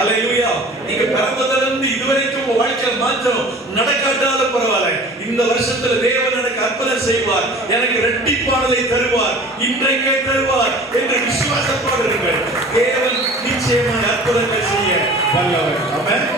அல்லேலூயா. நீங்க பிறந்ததிலிருந்து இதுவரைக்கும் உங்க வாழ்க்கையில் மாற்றம் நடக்காட்டாலும் பரவாயில்லை, இந்த வருஷத்துல தேவன் எனக்கு அற்புதம் செய்வார், எனக்கு இரட்டிப்பானதை தருவார், இன்றைக்கே தருவார் என்று விசுவாசத்தோடு இருங்கள். தேவன் நிச்சயமாக அற்புதங்கள் செய்ய வல்லவர். ஆமென்.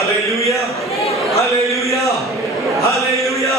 அல்லேலூயா, அல்லேலூயா, அல்லேலூயா.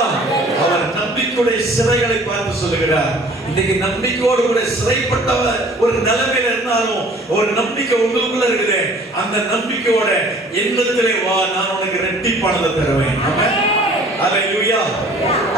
அவர் நம்பிக்கையுடைய சிறைகளை பார்த்து சொல்லுகிறார். இன்னைக்கு நம்பிக்கையோடு கூட சிறைப்பட்டவர் ஒரு நிலைமையில இருந்தாலும் ஒரு நம்பிக்கை உங்களுக்குள்ள இருக்குது. அந்த நம்பிக்கையோட எண்ணத்திலே வா, நான் உனக்கு இரட்டிப்பானதை தருவேன். ஆமென். அல்லேலூயா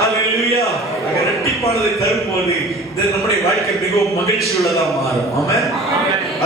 அல்லேலூயா. அங்க இரட்டிப்பானதை தரும்போது இது நம்முடைய வாழ்க்கை மிகவும் மகிழ்ச்சி உள்ளதா மாறும். ஆமென்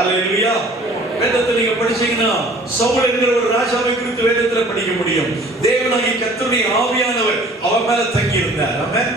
அல்லேலூயா. வேதத்தை நீங்க படிச்சீங்கன்னா சவுல் என்கிற ஒரு ராஜாவை குறித்து வேதத்துல படிக்க முடியும். தேவனாகிய கர்த்தருடைய ஆவியானவர் அவர் மேல தங்கி இருந்தார். ஆமென்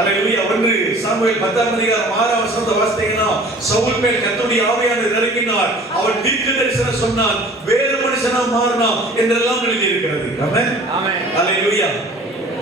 அல்லேலூயா. 1 சாமுவேல் 10ஆம் அதிகாரம் 6ஆம் வசனத்தை வாசித்தீங்கன்னா சவுல் மேல் கர்த்தருடைய ஆவியானவர் இறங்கினார். அவர் தீர்க்க தரிசனம் சொன்னார், வேறு மனுஷனா மாறினான் என்றெல்லாம் எழுதி இருக்கிறது. ஆமென் அல்லேலூயா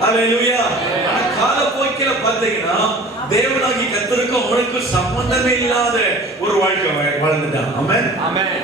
அல்லேலூயா. ஆனா காலப்போக்கில பாத்தீங்கன்னா தேவனாகிய கர்த்தருக்கும் அவனுக்கு சம்பந்தமே இல்லாத ஒரு வாழ்க்கை வாழ்ந்துட்டான். ஆமென்.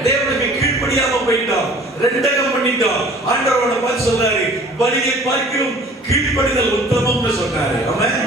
தேவனுக்கு கீழ்ப்படியாம போயிட்டான், ரெண்டகம் பண்ணிட்டான். ஆண்டவர் அவனை பார்த்து சொல்றாரு, பலியை பார்க்கிறோம் கீழ்ப்படிதல் உத்தமம்னு சொன்னாரு. ஆமென்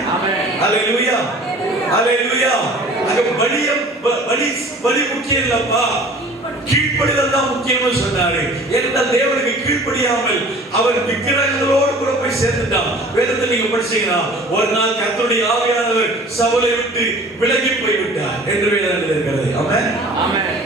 அல்லேலூயா அல்லேலூயா. அங்க பலி முக்கியம் இல்லப்பா, கீழ்ப்படிதல் தான் முக்கியம்னு சொன்னாரு. ஏனென்றால் தேவனுக்கு கீழ்ப்படியாமல் அவர் விக்கிரகங்களோடு கூட போய் சேர்ந்துட்டான். வேதத்தில் நீங்க படிச்சீங்கன்னா ஒரு நாள் கர்த்தருடைய ஆவியானவர் சவுலை விட்டு விலகி போய் விட்டார் என்று வேதத்தில் இருக்கிறது. ஆமென்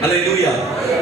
அல்லேலூயா.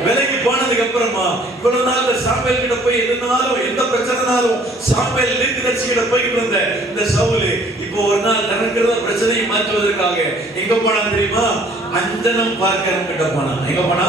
விலகி போனதுக்கு அப்புறமா இவ்வளவு நாள் இந்த சாமுவேல் கிட்ட போய் எதுனாலும் எந்த பிரச்சனைனாலும் சாமுவேல் தீர்க்கதரிசி கிட்ட போயிட்டு இருந்த இந்த சவுல் இப்போ ஒரு நாள் நடக்கிறத பிரச்சனையை மாற்றுவதற்காக எங்க போனான் தெரியுமா? அஞ்சனம் பார்க்கறவங்க கிட்ட போனான். எங்க போனா?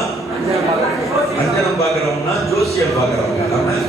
அஞ்சனம் பார்க்கறவங்கன்னா ஜோசியம் பார்க்கறவங்க. ஆமென்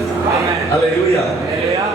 அல்லேலூயா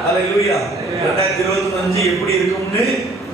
அல்லேலூயா. 2025 எப்படி இருக்கும்னு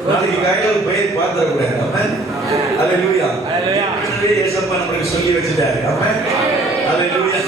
நாளைக்கு காலையில போய் பார்த்துட கூடாது. ஆமென் அல்லேலூயா. ஏசப்பா நமக்கு சொல்லி வச்சிட்டாரு. ஆமென் அல்லேலூயா.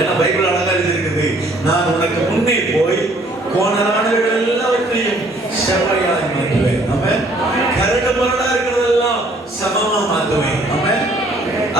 ஏன்னா பைபிள் அழகா இருக்குது, நான் உனக்கு முன்னே போய் கோணலானவர்கள் எல்லாவற்றையும் செவ்வையாக மாற்றுவேன். ஆமென். கரடு முரடா இருக்கிறதெல்லாம் சமமா மாற்றுவேன். ஆமென்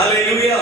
அல்லேலூயா.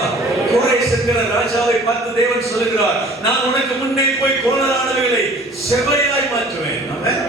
கோரேஸ் என்கிற ராஜாவை பார்த்து தேவன் சொல்லுகிறார், நான் உனக்கு முன்னே போய் கோணலானவர்களை செவ்வையாய் மாற்றுவேன். ஆமென்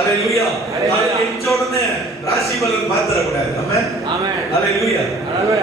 அல்லேலூயா. காலையில எந்திரிச்ச உடனே ராசி பலன் பார்த்துட கூடாது. ஆமென் அல்லேலூயா.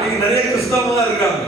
இங்க நிறைய கிறிஸ்தவங்களா இருக்காங்க,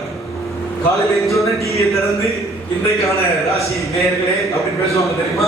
காலையில எந்திரிச்ச உடனே டிவியை திறந்து இன்றைக்கான ராசி நேயர்களே அப்படின்னு பேசுவாங்க தெரியுமா?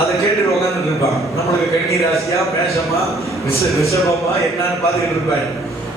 அதை கேட்டு உட்கார்ந்து இருப்பாங்க. நம்மளுக்கு கன்னி ராசியா மேஷமா ரிஷபமா என்னன்னு பார்த்துக்கிட்டு இருப்பாங்க.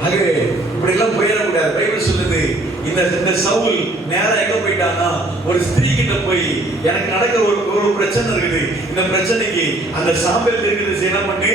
ஆகவே இப்படி எல்லாம் போயிடக்கூடாது. பைபிள் சொல்லுது, இந்த சவுல் நேரா எங்க போயிட்டான்னா ஒரு ஸ்திரீ கிட்ட போய் எனக்கு நடக்கிற ஒரு பிரச்சனை இருக்குது, இந்த பிரச்சனைக்கு அந்த சாம்பல் இருக்கிறது என்ன பண்ணு,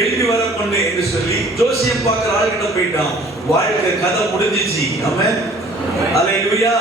எழுதி வர பண்ணு என்று சொல்லி ஜோசியம் பார்க்கிற ஆள் கிட்ட போயிட்டான். வாழ்க்கை கதை முடிஞ்சிச்சு. ஆமென் அல்லேலூயா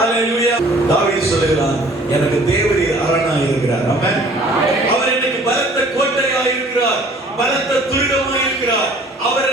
அல்லேலூயா. தாவீது சொல்லுகிறான், எனக்கு தேவரீர் அரணாய் இருக்கிறார். ஆமென். அவர் எனக்கு பலத்த கோட்டையாய் இருக்கிறார், பலத்த துருகமாய் இருக்கிறார். அவர்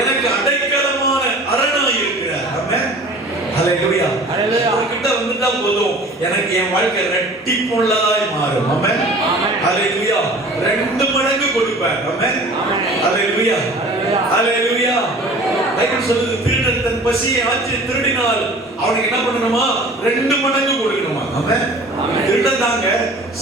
எனக்கு அடைக்கலமான அரணாய் இருக்கிறார். ஆமென் அல்லேலூயா. அவர்கிட்ட வந்துட்டா போதும், எனக்கு என் வாழ்க்கை ரெட்டிப்புள்ளதாய் மாறும். ஆமென் அல்லேலூயா. 2 மடங்கு கொடுப்பார். ஆமென் அல்லேலூயா அல்லேலூயா. பைபிள் சொல்லுது, திருடன் தன் பசியை ஆற்றி திருடினால் அவனுக்கு என்ன பண்ணணுமா? 2 மடங்கு கொடுக்கணுமா. ஆமென். திருடன் தாங்க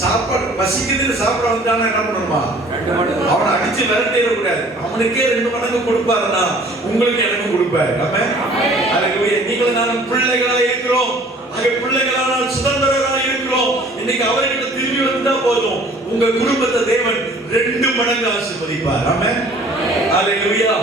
சாப்பாடு பசிக்குதுன்னு சாப்பிட வந்தானா என்ன பண்ணணுமா? அவனை அடிச்சு விரட்டிட கூடாது. அவனுக்கே 2 மடங்கு கொடுப்பாருன்னா உங்களுக்கு எனக்கு கொடுப்பாரு. ஆமென் அல்லேலூயா. நீங்களும் நானும் பிள்ளைகளா இருக்கிறோம். ஆக பிள்ளைகளானால் சுதந்திரராக இருக்கிறோம். இன்னைக்கு அவர்கிட்ட திரும்பி வந்தா போதும், உங்க குடும்பத்தை தேவன் 2 மடங்கு ஆசீர்வதிப்பார். ஆமென் அல்லேலூயா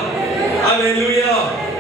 அல்லேலூயா.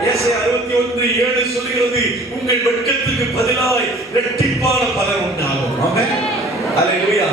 ஏசாயா 61:7 சொல்கிறது, உங்கள் வெட்கத்துக்கு பதிலாய் இரட்டிப்பான பலன் உண்டாகும். ஆமென் அல்லேலூயா.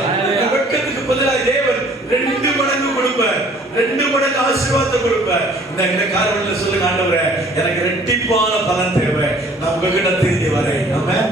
வெட்கத்துக்கு பதிலாய் தேவன் 2 மடங்கு கொடுப்பார், 2 மடங்கு ஆசீர்வாதத்தை கொடுப்பார். இந்த காரணத்துல சொல்லுங்க, ஆண்டவரே எனக்கு இரட்டிப்பான பலன் தேவை, நான் உங்ககிட்ட திரும்பி வரேன். ஆமென்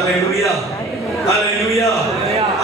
அல்லேலூயா அல்லேலூயா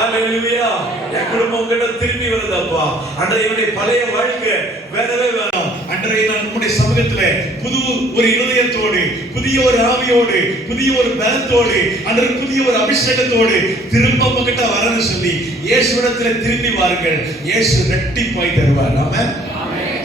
அல்லேலூயா. என் குடும்பம் உங்ககிட்ட திரும்பி வருதப்பா. அன்றைய பழைய வாழ்க்கை வேறவே வேணும். அன்றைய நான் உங்களுடைய சமூகத்திலே புது ஒரு இதயத்தோடு, புதிய ஒரு ஆவியோடு, புதிய ஒரு பலத்தோடு, அன்றைய புதிய ஒரு அபிஷேகத்தோடு திரும்ப உங்ககிட்ட வரன்னு சொல்லி இயேசுவிடத்திலே திரும்பி வாருங்கள். இயேசு இரட்டிப்பாய் தருவார். ஆமென்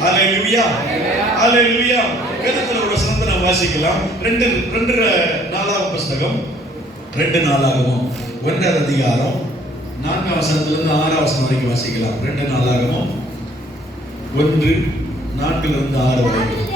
அல்லேலூயா அல்லேலூயா. வேதத்துல ஒரு வசனத்தை நாம் வாசிக்கலாம். 2 நாளாகமம் புத்தகம் 2 நாளாகமம் 1ஆம் அதிகாரம் 4ஆம் வசனத்திலிருந்து 6ஆம் வசனம் வரைக்கும் வாசிக்கலாம். 2 நாளாகமம் 1:4 வரைக்கும்.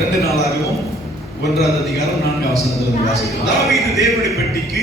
2 நாளாகமம் 1ஆம் அதிகாரம் 4ஆம் வசனத்திலிருந்து வாசிக்கலாம். தாவீது தேவனுடைய பெட்டிக்கு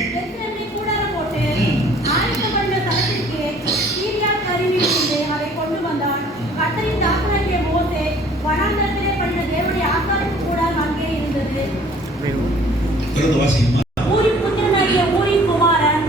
ஊரின் புத்திரனாகிய ஊரின் குமாரன்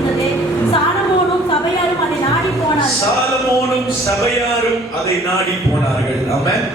இருந்தது. சாலமோனும் சபையாரும் அதை நாடி போனார்கள். சாலமோனும் சபையாரும் அதை நாடி போனார்கள். ஆமென்.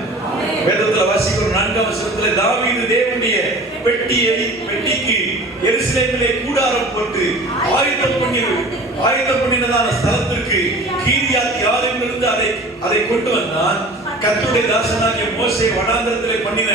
வேதத்துல வாசிக்கிற 4ஆம் வசனத்துல தாவீது தேவனுடைய பெட்டிக்கு எருசலேமிலே கூடாரம் போட்டு ஆயத்தம் பண்ணினதான ஸ்தலத்திற்கு கீரியாத் யாரீமிலிருந்து அதை கொண்டு வந்தான். கர்த்தருடைய தாசனாகிய மோசே வனாந்தரத்திலே பண்ணின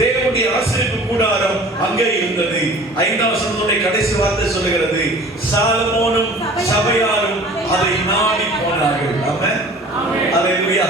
தேவனுடைய ஆசரிப்பு கூடாரம் அங்கே இருந்தது. 5ஆம் வசனத்துடைய கடைசி வார்த்தை சொல்லுகிறது, சாலமோனும் சபையாரும் அதை நாடி போனார்கள். ஆமென். அல்லேலூயா.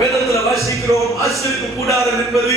வேதத்துல வாசிக்கிறோம், ஆசரிப்பு கூடாரம் என்பது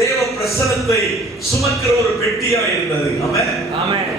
தேவ பிரசன்னத்தை சுமக்கிற ஒரு பெட்டியா இருந்தது. ஆமென்.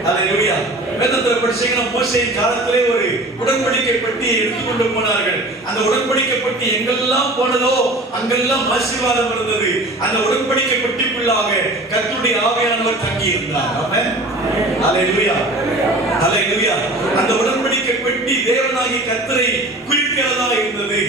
அல்லேலூயா. வேதத்துல படிச்சீங்கன்னா மோசேயின் காலத்திலே ஒரு உடன்படிக்கை பெட்டியை எடுத்துக்கொண்டு போனார்கள். அந்த உடன்படிக்கை பெட்டி எங்கெல்லாம் போனதோ அங்கெல்லாம் ஆசீர்வாதம் இருந்தது. அந்த உடன்படிக்கை பெட்டிக்குள்ளாக கர்த்தருடைய ஆவியானவர் தங்கி இருந்தார். ஆமென். அல்லேலூயா. அல்லேலூயா. அந்த உடன்படிக்கை பெட்டி தேவனாகிய கர்த்தரை குறிக்கிறதா இருந்தது.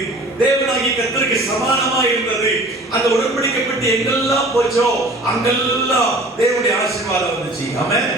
தேவனாகிய கர்த்தருக்கு சமானமா இருந்தது. அந்த உடன்படிக்கை பெட்டி எங்கெல்லாம் போச்சோ அங்கெல்லாம் தேவனுடைய ஆசீர்வாதம் வந்துச்சு. ஆமென்.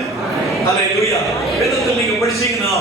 அல்லேலூயா. வேதத்தில் நீங்க படிச்சீங்கன்னா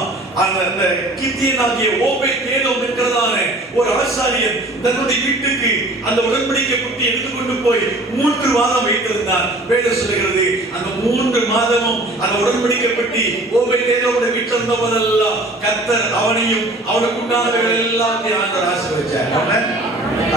அந்த கித்தியனாகிய ஓபேத்-ஏதோம் என்கிறதான ஒரு ஆசாரியன் தன்னுடைய வீட்டுக்கு அந்த உடன்படிக்கை பெட்டி எடுத்துக்கொண்டு போய் 3 மாதம் வைத்திருந்தான். வேதம் சொல்லுகிறது, அந்த 3 மாதமும் அந்த உடன்படிக்கை பெட்டி ஓபேத்-ஏதோமுடைய வீட்டில் இருந்த போதெல்லாம் கர்த்தர் அவனையும் அவனுக்கு உண்டானவைகள் எல்லாத்தையும் ஆண்டவர் ஆசீர்வதிச்சார். ஆமென்.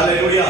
அல்லேலூயா.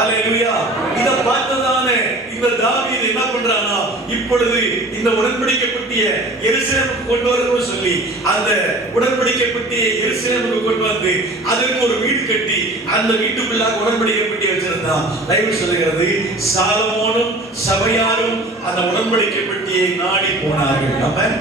அல்லேலூயா. இத பார்த்ததான இந்த தாவீது என்ன பண்றானா, இப்பொழுது இந்த உடன்படிக்கை பெட்டியை எருசலேமுக்கு கொண்டு வரணும்னு சொல்லி அந்த உடன்படிக்கை பெட்டியை எருசலேமுக்கு கொண்டு வந்து அதற்கு ஒரு வீடு கட்டி அந்த வீட்டுக்குள்ளாக உடன்படிக்கை பெட்டியை வச்சிருந்தான். பைபிள் சொல்லுகிறது, சாலமோனும் சபையாரும் அந்த உடன்படிக்கை பெட்டியை நாடி போனார்கள். ஆமென்.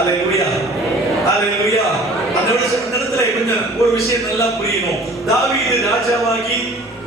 அல்லேலூயா. அல்லேலூயா. அந்த இடத்துல கொஞ்சம் ஒரு விஷயம் நல்லா புரியணும். தாவீது ராஜாவாகி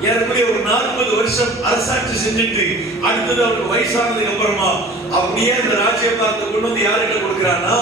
ஏறக்குறைய ஒரு 40 வருஷம் அரசாட்சி செஞ்சுட்டு அடுத்தது அவருக்கு வயசானதுக்கு அப்புறமா அப்படியே அந்த ராஜ்யபாரத்தை கொண்டு வந்து யார்கிட்ட கொடுக்கிறான்னா,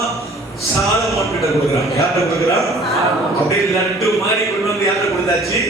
சாலமோன் கிட்ட கொடுக்கிறான். யார்கிட்ட கொடுக்கிறான்? அப்படியே லட்டு மாதிரி கொண்டு வந்து யார்கிட்ட கொடுத்தாச்சு?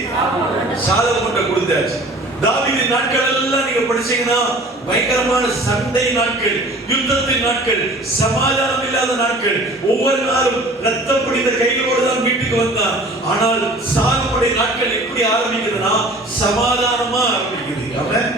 சாலமோன் கிட்ட கொடுத்தாச்சு. தாவீது நாட்கள் எல்லாம் நீங்க படிச்சீங்கன்னா பயங்கரமான சண்டை நாட்கள், யுத்தத்தின் நாட்கள், சமாதானம் இல்லாத நாட்கள். ஒவ்வொரு நாளும் ரத்தம் பிடித்த கைகளோடு தான் வீட்டுக்கு வந்தான். ஆனால் சாலமோனுடைய நாட்கள் எப்படி ஆரம்பிக்குதுன்னா சமாதானமா ஆரம்பிக்குது. ஆமென்.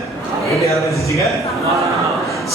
எப்படி ஆரம்பிச்சுங்க?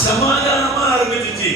சமாதானமா ஆரம்பிச்சிச்சு.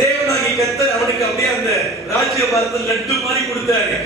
தேவனாகிய கர்த்தர் அவனுக்கு அப்படியே அந்த ராஜ்யபாரத்தை லட்டு மாதிரி கொடுத்தாரு.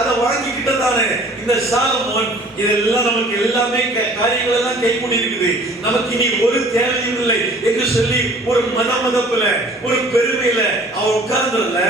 அத வாங்கிக்கிட்டதானே இந்த சாலமோன் இதெல்லாம் நமக்கு எல்லாமே காரியங்கள் எல்லாம் கைகூடி இருக்குது, நமக்கு இனி ஒரு தேவையும் இல்லை என்று சொல்லி ஒரு மதமதப்புல ஒரு பெருமையில அவன் உட்கார்ந்ததுல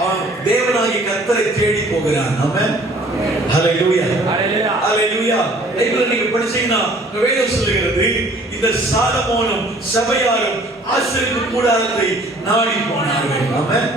அவன் தேவனாகிய கர்த்தரை தேடி போகிறான். ஆமென். ஹல்லேலூயா. ஹல்லேலூயா. பைபிள்ல நீங்க படிச்சீங்கன்னா வேதம் சொல்லுகிறது, இந்த சாலமோனும் சபையாரும் ஆசரிப்பு கூடாரத்தை நாடி போனார்கள். ஆமென்.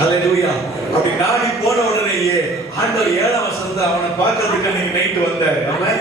ஹல்லேலூயா. அப்படி நாடி போன உடனேயே ஆண்டவர் 7ஆம் வசனத்தை அவனை பார்க்கிறதுக்கு நீங்க நைட் வந்தார். ஆமென்.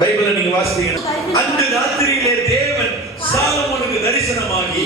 பைபிள்ல நீங்க வாசித்தீங்கன்னா அந்த ராத்திரியிலே தேவன் சாலமோனுக்கு தரிசனமாகி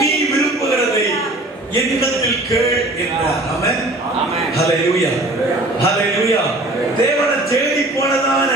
நீ விரும்புகிறதை என்னிடத்தில் கேள் என்றார். ஆமென். ஹல்லேலூயா. ஹல்லேலூயா. தேவனை தேடி போனதான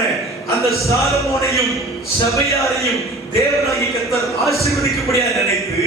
அந்த சாலமோனையும் சபையாரையும் தேவனாகிய கர்த்தர் ஆசீர்வதிக்கும்படியா நினைத்து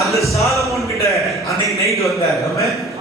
அந்த சாலமோன் கிட்ட அன்னைக்கு நைட் வந்தார்.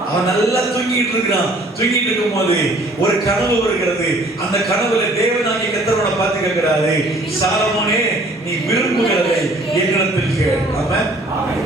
அவன் நல்லா தூங்கிட்டு இருக்கான். தூங்கிட்டு இருக்கும்போது ஒரு கனவு வருகிறது. அந்த கனவுல தேவனாகிய கர்த்தரோட பார்த்து கேட்கிறாரு, சாலமோனே நீ விரும்புகிறதை என்னிடத்தில் கேள். ஆமென்.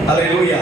ஹல்லேலூயா.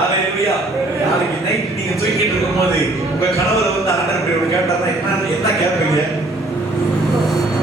ஹல்லேலூயா. நாளைக்கு நைட் நீங்க தூங்கிட்டு இருக்கும்போது உங்க கனவுல வந்து ஆண்டவர் கேட்டாருன்னா என்ன கேட்பீங்க?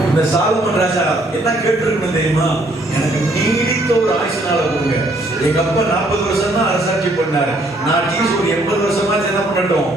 இந்த சாலமோன் ராஜா என்ன கேட்டிருக்கணும் தெரியுமா? எனக்கு நீடித்த ஒரு ஆயுசனால கொடுங்க. எங்க அப்பா 40 வருஷம் தான் அரசாட்சி பண்ணாரு, நான் ஜீஸ் ஒரு 80 வருஷமா என்ன பண்ணட்டும்,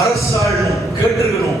அரசாளும் கேட்டிருக்கணும்.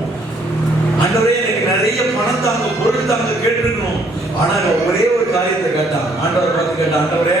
ஆண்டவரே எனக்கு நிறைய பணம் தாங்க, பொருள் தாங்க கேட்டிருக்கணும். ஆனா ஒரே ஒரு காரியத்தை கேட்டான். ஆண்டவர் பார்த்து கேட்டான், ஆண்டவரே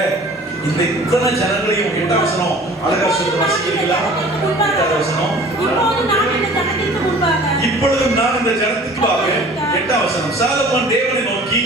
இந்த இத்தனை ஜனங்களையும் 8ஆம் வசனம் அழகா சொல்லி வாசிக்கிறீங்களா? 8ஆம் வசனம், இப்பொழுதும் நான் இந்த ஜனத்துக்கு 8ஆம் வசனம், சாலமோன் தேவனை நோக்கி,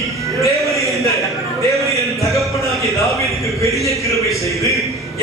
தேவரீர் என் தகப்பனாகிய தாவீதுக்கு பெரிய கிருபை செய்து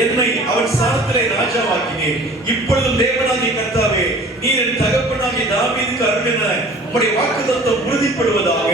என்னை அவன் ஸ்தானத்திலே ராஜாவாக்கினீர். இப்பொழுதும் தேவனாகிய கர்த்தாவே, நீர் என் தகப்பனாகிய தாவீதுக்கு அருளின உம்முடைய வாக்குத்தத்தம் உறுதிப்படுவதாக.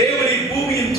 தேவரீர் பூமியின்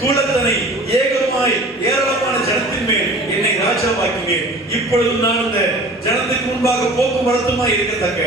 தூளத்தனை ஏகமாய் ஏராளமான ஜனத்தின் மேல் என்னை ராஜாவாக்கினேன். இப்பொழுது நான் இந்த ஜனத்துக்கு முன்பாக போக்குவரத்துமாய் இருக்கத்தக்க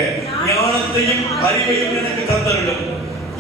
ஞானத்தையும் அறிவையும் எனக்கு தந்தருளும்.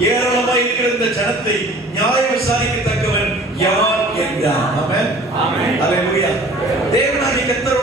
ஏராளமாய் இருக்கிற இந்த ஜனத்தை நியாய விசாரிக்கத்தக்கவன் யார் என்றார். ஆமென். அல்லேலூயா. தேவனாகிய கர்த்தர்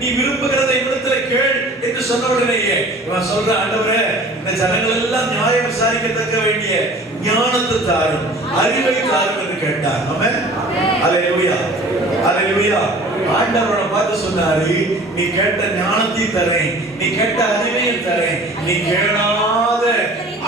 நீ விரும்புகிறதை இடத்துல கேள் என்று சொன்ன உடனேயே இவன் சொல்ற, ஆண்டவரே இந்த ஜனங்கள் எல்லாம் நியாய விசாரிக்கத்தக்க வேண்டிய ஞானத்தை தாரும், அறிவை தாரும் என்று கேட்டார். ஆமென். அல்லேலூயா. அல்லேலூயா. ஆண்டவரை பார்த்து சொன்னாரு, நீ கேட்ட ஞானத்தையும் தரேன், நீ கேட்ட அறிவையும் தரேன், நீ கேளாத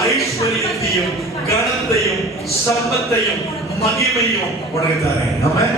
ஐஸ்வரியத்தையும் கனத்தையும் சம்பத்தையும் மகிமையும் உனக்கு தரேன். ஆமென்.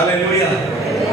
அல்லேலூயா.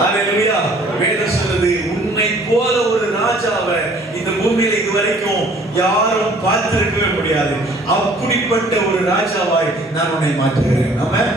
அல்லேலூயா. வேதம் சொல்லுது, உன்னை போல ஒரு ராஜாவை இந்த பூமியில இதுவரைக்கும் யாரும் பார்த்திருக்கவே முடியாது. அப்படிப்பட்ட ஒரு ராஜாவாய் நான் உன்னை மாற்றுகிறேன். ஆமென்.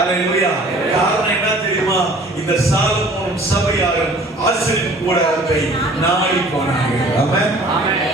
அல்லேலூயா. காரணம் என்ன தெரியுமா? இந்த சாலமோனும் சபையாரும் ஆசீர்வாத கூடாரத்தை நாடி போனாங்க. ஆமென்.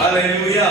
அல்லேலூயா.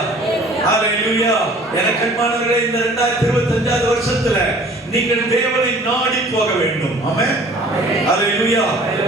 அல்லேலூயா. எனக்கு அன்பானவர்களே, இந்த 2025 வருஷத்துல நீங்கள் தேவனை நாடி போக வேண்டும். ஆமென். அல்லேலூயா.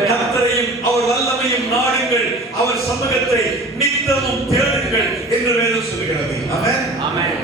கர்த்தரையும் அவர் வல்லமையும் நாடுங்கள், அவர் சமூகத்தை நித்தமும் தேடுங்கள் என்று வேதம் சொல்கிறது. ஆமென்.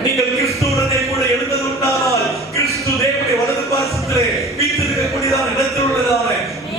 நீங்கள் கிறிஸ்துவுடனே கூட எழுந்ததுண்டானால் கிறிஸ்து தேவனுடைய வலது பார்சத்திலே வீற்றிருக்கக்கூடியதான இடத்தில் உள்ளதான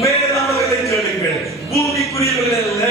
மேலானவர்களை தேடுங்கள், பூமிக்குரியவர்கள் அல்ல,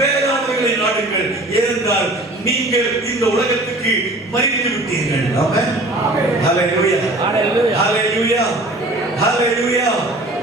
மேலானவர்களை நாடுங்கள். ஏனென்றால் நீங்கள் இந்த உலகத்துக்கு மரித்து விட்டீர்கள். ஆமென். ஹல்லேலூயா. ஹல்லேலூயா. ஹல்லேலூயா.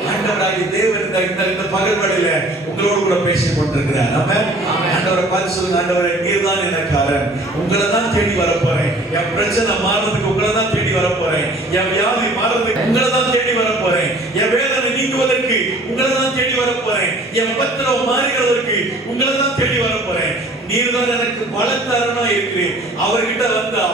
ஆண்டவராகிய தேவன் இந்த பகல் வேளையில உங்களோடு கூட பேசிக் கொண்டிருக்கிறார். ஆமென். ஆண்டவரை பார்த்து சொல்லுங்க, ஆண்டவரே நீர் தான் எனக்காரன், உங்களை தான் தேடி வரப்போறேன். என் பிரச்சனை மாறுறதுக்கு உங்களை தான் தேடி வரப்போறேன். என் வியாதி மாறுறதுக்கு உங்களை தான் தேடி வரப்போறேன். என் வேதனை நீங்குவதற்கு உங்களை தான் தேடி வரப்போறேன். என் பத்திரம் மாறுகிறதற்கு உங்களை தான் தேடி வரப்போறேன். நீர் தான் எனக்கு பலத்தாரனா இருக்கு. அவர்கிட்ட வந்தா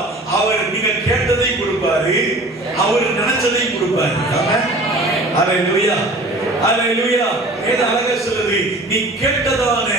அவர் நீங்க கேட்டதை கொடுப்பாரு, அவர் நினைச்சதை கொடுப்பாரு. ஆமென். அல்லேலூயா. அல்லேலூயா. ஏதோ அழகா சொல்லுது, நீ கேட்டதான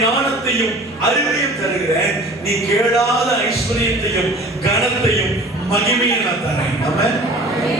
ஞானத்தையும் அறிவையும் தருகிறேன், நீ கேளாத ஐஸ்வரியத்தையும் கனத்தையும் மகிமையும் நான் தரேன். ஆமென்.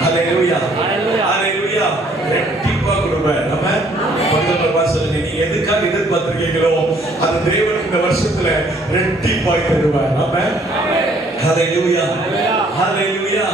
அல்லேலூயா. அல்லேலூயா. ரெட்டிப்பா கொடுப்பேன். ஆமென். பக்கத்துல சொல்லுங்க, நீ எதுக்காக எதிர்பார்த்திருக்கீங்களோ அது தேவன் இந்த வருஷத்துல ரெட்டிப்பாய் தருவார். ஆமென். அல்லேலூயா. அல்லேலூயா.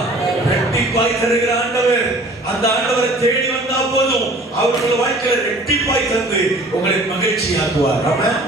ரெட்டிப்பாய் தருகிற ஆண்டவர், அந்த ஆண்டவரை தேடி வந்தா போதும் அவர்கள் வாழ்க்கையில ரெட்டிப்பாய் தந்து உங்களை மகிழ்ச்சியாக்குவார். ஆமென்.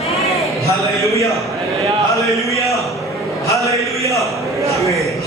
ஹல்லேலூயா. ஹல்லேலூயா. ஹல்லேலூயா.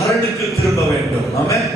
அரணுக்கு திரும்ப வேண்டும். ஆமென்.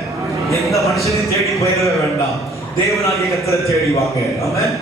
எந்த மனுஷனையும் தேடி போயிடவே வேண்டாம், தேவனாகிய கர்த்தரை தேடி வாங்க. ஆமென்.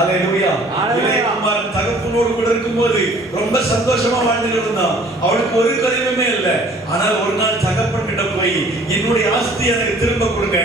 அல்லேலூயா. இளையகுமாரன் தகப்பனோடு கூட இருக்கும்போது ரொம்ப சந்தோஷமா வாழ்ந்துட்டு இருந்தான். அவனுக்கு ஒரு குறைவுமே இல்லை. ஆனால் ஒரு நாள் தகப்பன் கிட்ட போய், என்னுடைய ஆஸ்தி எனக்கு திரும்ப கொடுங்க,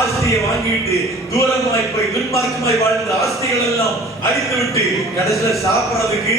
ஆஸ்தியை வாங்கிட்டு தூரமாய் போய் துன்மார்க்கமாய் வாழ்ந்த ஆஸ்திகள் எல்லாம் அழித்து விட்டு கடைசியில சாப்பிடறதுக்கு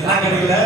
என்ன கிடைக்கல,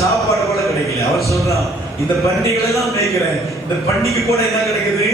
சாப்பாடு கூட கிடைக்கல. அவர் சொல்றான், இந்த பண்டிகை எல்லாம் மேய்க்கிறேன், இந்த பண்டிகை கூட என்ன கிடைக்குது,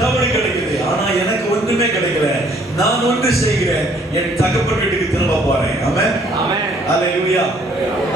தவிடு கிடைக்குது. ஆனா எனக்கு ஒன்றுமே கிடைக்கல. நான் ஒன்று செய்கிறேன், என் தகப்பன் வீட்டுக்கு திரும்ப போறேன். ஆமென். அல்லேலூயா.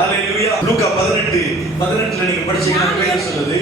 அல்லேலூயா. லூக்கா 18:18 நீங்க படிச்சீங்கன்னா வேதம் சொல்லுது,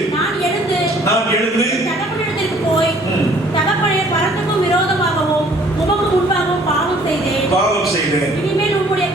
நான் எழுந்து தகப்பனிடத்திற்கு போய், தகப்பனே, பரத்துக்கும் விரோதமாகவும் உமக்கு முன்பாகவும் பாவம் செய்தேன். இனிமேல் உம்முடைய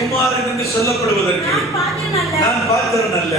குமாரன் என்று சொல்லப்படுவதற்கு நான் பாத்திரன் அல்ல.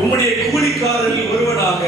உம்முடைய கூலிக்காரரில் ஒருவனாக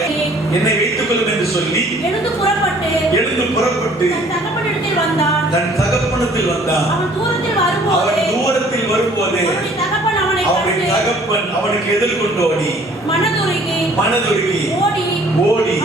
என்னை வைத்துக் கொள்ளும் என்று சொல்லி எழுந்து புறப்பட்டு தன் தகப்பனிடத்தில் வந்தான். அவன் தூரத்தில் வரும்போது அவனுடைய தகப்பன் அவனுக்கு எதிர்கொண்டு மனதுருகி ஓடி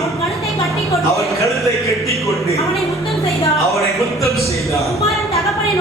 அவன் கழுத்தை கட்டிக்கொண்டு அவனை முத்தம் செய்தான். குமாரன் தகப்பனை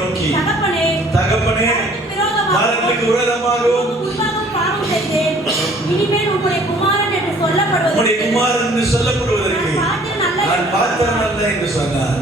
நோக்கி, தகப்பனே, மரத்துக்கு விரோதமாகவும் உம்முடைய குமாரன் என்று சொல்லப்படுவதற்கு நான் பாத்திரன் அல்ல என்று சொன்னார்.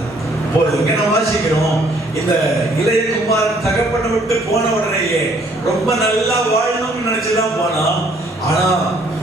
என்ன வாசிக்கிறோம், இந்த இளையகுமாரன் தகப்பனை விட்டு போன உடனேயே ரொம்ப நல்லா வாழணும்னு நினைச்சுதான் போனான். ஆனா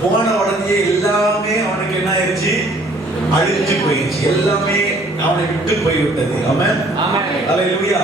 போன உடனே எல்லாமே அவனுக்கு என்ன ஆயிடுச்சு, அழிஞ்சு போயிடுச்சு. எல்லாமே அவனை விட்டு போய்விட்டது. ஆமென். அல்லேலூயா.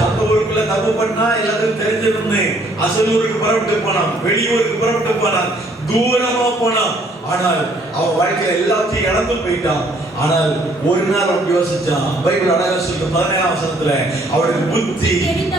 சொந்த ஊருக்குள்ள தப்பு பண்ணா எல்லாத்துக்கும் தெரிஞ்சிருந்து அசலூருக்கு புறப்பட்டு போனான், வெளியூருக்கு புறப்பட்டு போனான், தூரமா போனான். ஆனால் அவன் வாழ்க்கையில எல்லாத்தையும் இழந்து போயிட்டான். ஆனால் ஒரு நாள் அவன் யோசிச்சான். பைபிள் அழகா சொல்லுது 17ஆம் வசனத்துல அவனுக்கு புத்தி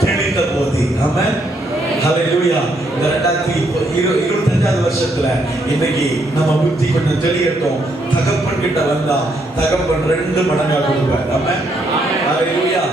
தெளிந்த போது. ஆமென். ஹalleluya. இந்த 2025வது வருஷத்துல இன்னைக்கு நம்ம புத்தி கொஞ்சம் தெளியட்டும். தகப்பன் கிட்ட வந்தா தகப்பன் 2 மடங்கா கொடுப்பார். ஆமென். ஹalleluya.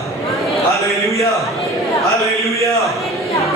ஹalleluya. ஹalleluya.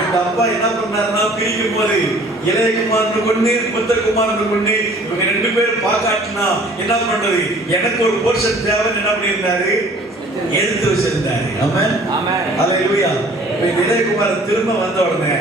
இந்த அப்பா என்ன பண்ணாருன்னா பிரிக்கும் போது இளையகுமாரனு கொண்டு புத்தகுமாரனு கொண்டு இவங்க 2 பேரும் பாக்காட்டினா என்ன பண்றது, எனக்கு ஒரு போர்ஷன் தேவைன்னு என்ன பண்ணியிருந்தாரு, எடுத்து வச்சிருந்தாரு. ஆமென். ஹalleluya. இந்த இளையகுமாரன் திரும்ப வந்த உடனே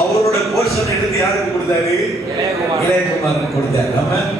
அவரோட போர்ஷன் எடுத்து யாருக்கு கொடுத்தாரு, இளையகுமாரனுக்கு கொடுத்தாரு. ஆமென்.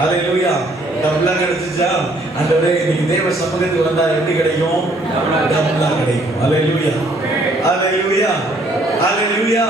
ஹalleluya. டபுளா கிடைச்சுச்சா? ஆண்டவரே இன்னைக்கு தேவ சமூகத்துக்கு வந்தா எப்படி கிடைக்கும், டபுளா கிடைக்கும். ஹalleluya. ஹalleluya. ஹalleluya.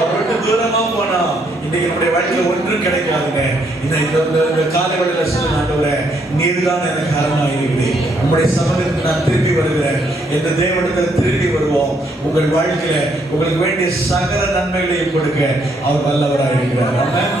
அவருக்கு தூரமா போனா இன்னைக்கு நம்முடைய வாழ்க்கையில ஒன்றும் கிடைக்காதுங்க. இந்த காலவெளியில சொல்லுங்க, ஆண்டவரே நீர்தான் எனக்கு காரணமாக இருக்கிறேன், உங்களுடைய சமூகத்துக்கு நான் திரும்பி வருகிறேன், இந்த தேவனிடத்தில் திரும்பி வருவோம். உங்கள் வாழ்க்கையில உங்களுக்கு வேண்டிய சகல நன்மைகளையும் கொடுக்க அவர் வல்லவராக இருக்கிறார். ஆமென்.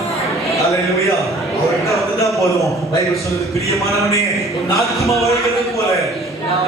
ஹalleluya. அவர்கிட்ட வந்துட்டா போதும். பைபிள் சொல்லுது, பிரியமானவனே உன் ஆத்துமா வாழ்கிறது போல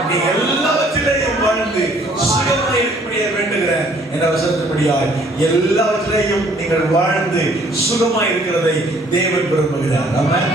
நீ எல்லாவற்றிலையும் வாழ்ந்து சுகமாக இருக்கும்படியா வேண்டுகிறேன் என்ற வசனத்தின்படியாய் எல்லாவற்றிலையும் நீங்கள் வாழ்ந்து சுகமாக இருக்கிறதை தேவன் விரும்புகிறார். ஆமென்.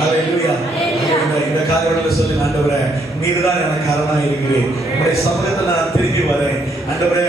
ஹalleluya. இந்த காரியங்களை சொல்லுங்க, ஆண்டவரே நீர்தான் எனக்கு காரணமாக இருக்கிறேன், உங்களுடைய சமூகத்தில் நான் திரும்பி வரேன். ஆண்டவரே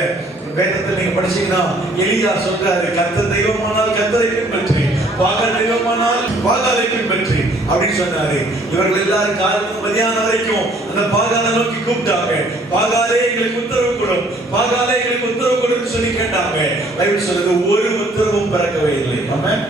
வேதத்தில் நீங்க படிச்சீங்கன்னா எலியா சொல்றாரு, கர்த்தர் தெய்வமானால் கர்த்தரை பின்பற்றி, பாகால் தெய்வமானால் பாகாலை பின்பற்றி அப்படின்னு சொன்னாரு. இவர்கள் எல்லாரும் காலையில மதியானம் வரைக்கும் அந்த பாகாலை நோக்கி கூப்பிட்டாங்க. பாகாலே எங்களுக்கு உத்தரவு கொடும், பாகாலே எங்களுக்கு உத்தரவு கொடுன்னு சொல்லி கேட்டாங்க. பைபிள் சொல்லுது ஒரு உத்தரவும் பிறக்கவே இல்லை. ஆமென்.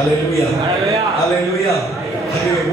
ஹalleluya. ஹalleluya.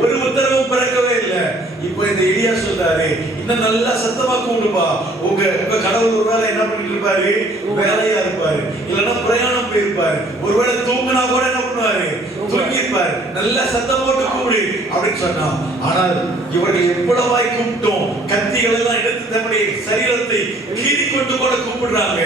ஒரு உத்தரவும் பிறக்கவே இல்லை. இப்போ இந்த எலியா சொல்றாரு, இன்னும் நல்லா சத்தமா கூப்பிடுப்பா. உங்க கடவுள் ஒருவேளை என்ன பண்ணிட்டு இருப்பாரு, வேலையா இருப்பாரு, இல்லைன்னா பிரயாணம் போயிருப்பாரு, ஒருவேளை தூங்கினா கூட என்ன பண்ணுவாரு, தூங்கி இருப்பாரு, நல்லா சத்தம் போட்டு கூப்பிடு அப்படின்னு சொன்னா. ஆனால் இவர்கள் எவ்வளவாய் கூப்பிட்டோம், கத்திகள் எல்லாம் எடுத்து தம்முடைய சரீரத்தை கீறி கொண்டு கூட கூப்பிடுறாங்க.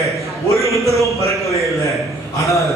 ஒரு உத்தரவும் பிறக்கவே இல்லை. ஆனால்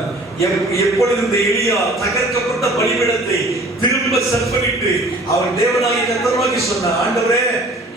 எப்பொழுது இந்த எலியா தகர்க்கப்பட்ட பலிபீடத்தை திரும்ப செப்பனிட்டு அவன் தேவனாகிய கர்த்தரை நோக்கி சொன்னான், ஆண்டவரே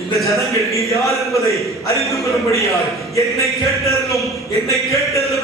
இந்த ஜனங்கள் நீ யார் என்பதை அறிந்து கொள்ளும்படியாய் என்னை கேட்டருளும்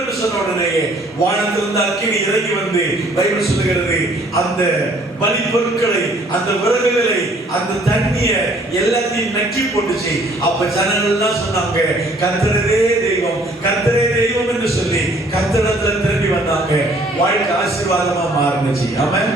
என்று சொன்ன உடனே வானத்திலிருந்து அக்கினி இறங்கி வந்து பைபிள் சொல்லுகிறது, அந்த பலி பொருட்களை, அந்த விறகுகளை, அந்த தண்ணிய எல்லாத்தையும் நக்கி போட்டுச்சு. அப்ப ஜனங்கள் எல்லாம் சொன்னாங்க, கர்த்தரே தெய்வம், கர்த்தரே தெய்வம் என்று சொல்லி கர்த்தரிடத்துல திரும்பி வந்தாங்க. வாழ்க்கை ஆசீர்வாதமா மாறுச்சு. ஆமென்.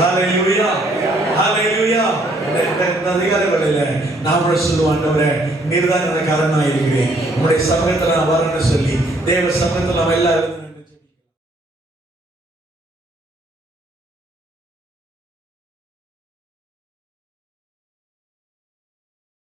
ஹalleluya. ஹalleluya. இந்த அதிகார வேளையில நாம சொல்லுவோம், ஆண்டவரே நீர்தான் எனக்கு காரணமாக இருக்கிறேன், உங்களுடைய சமூகத்துல நான் வரணும்னு சொல்லி தேவ சமூகத்துல நம்ம எல்லாரும்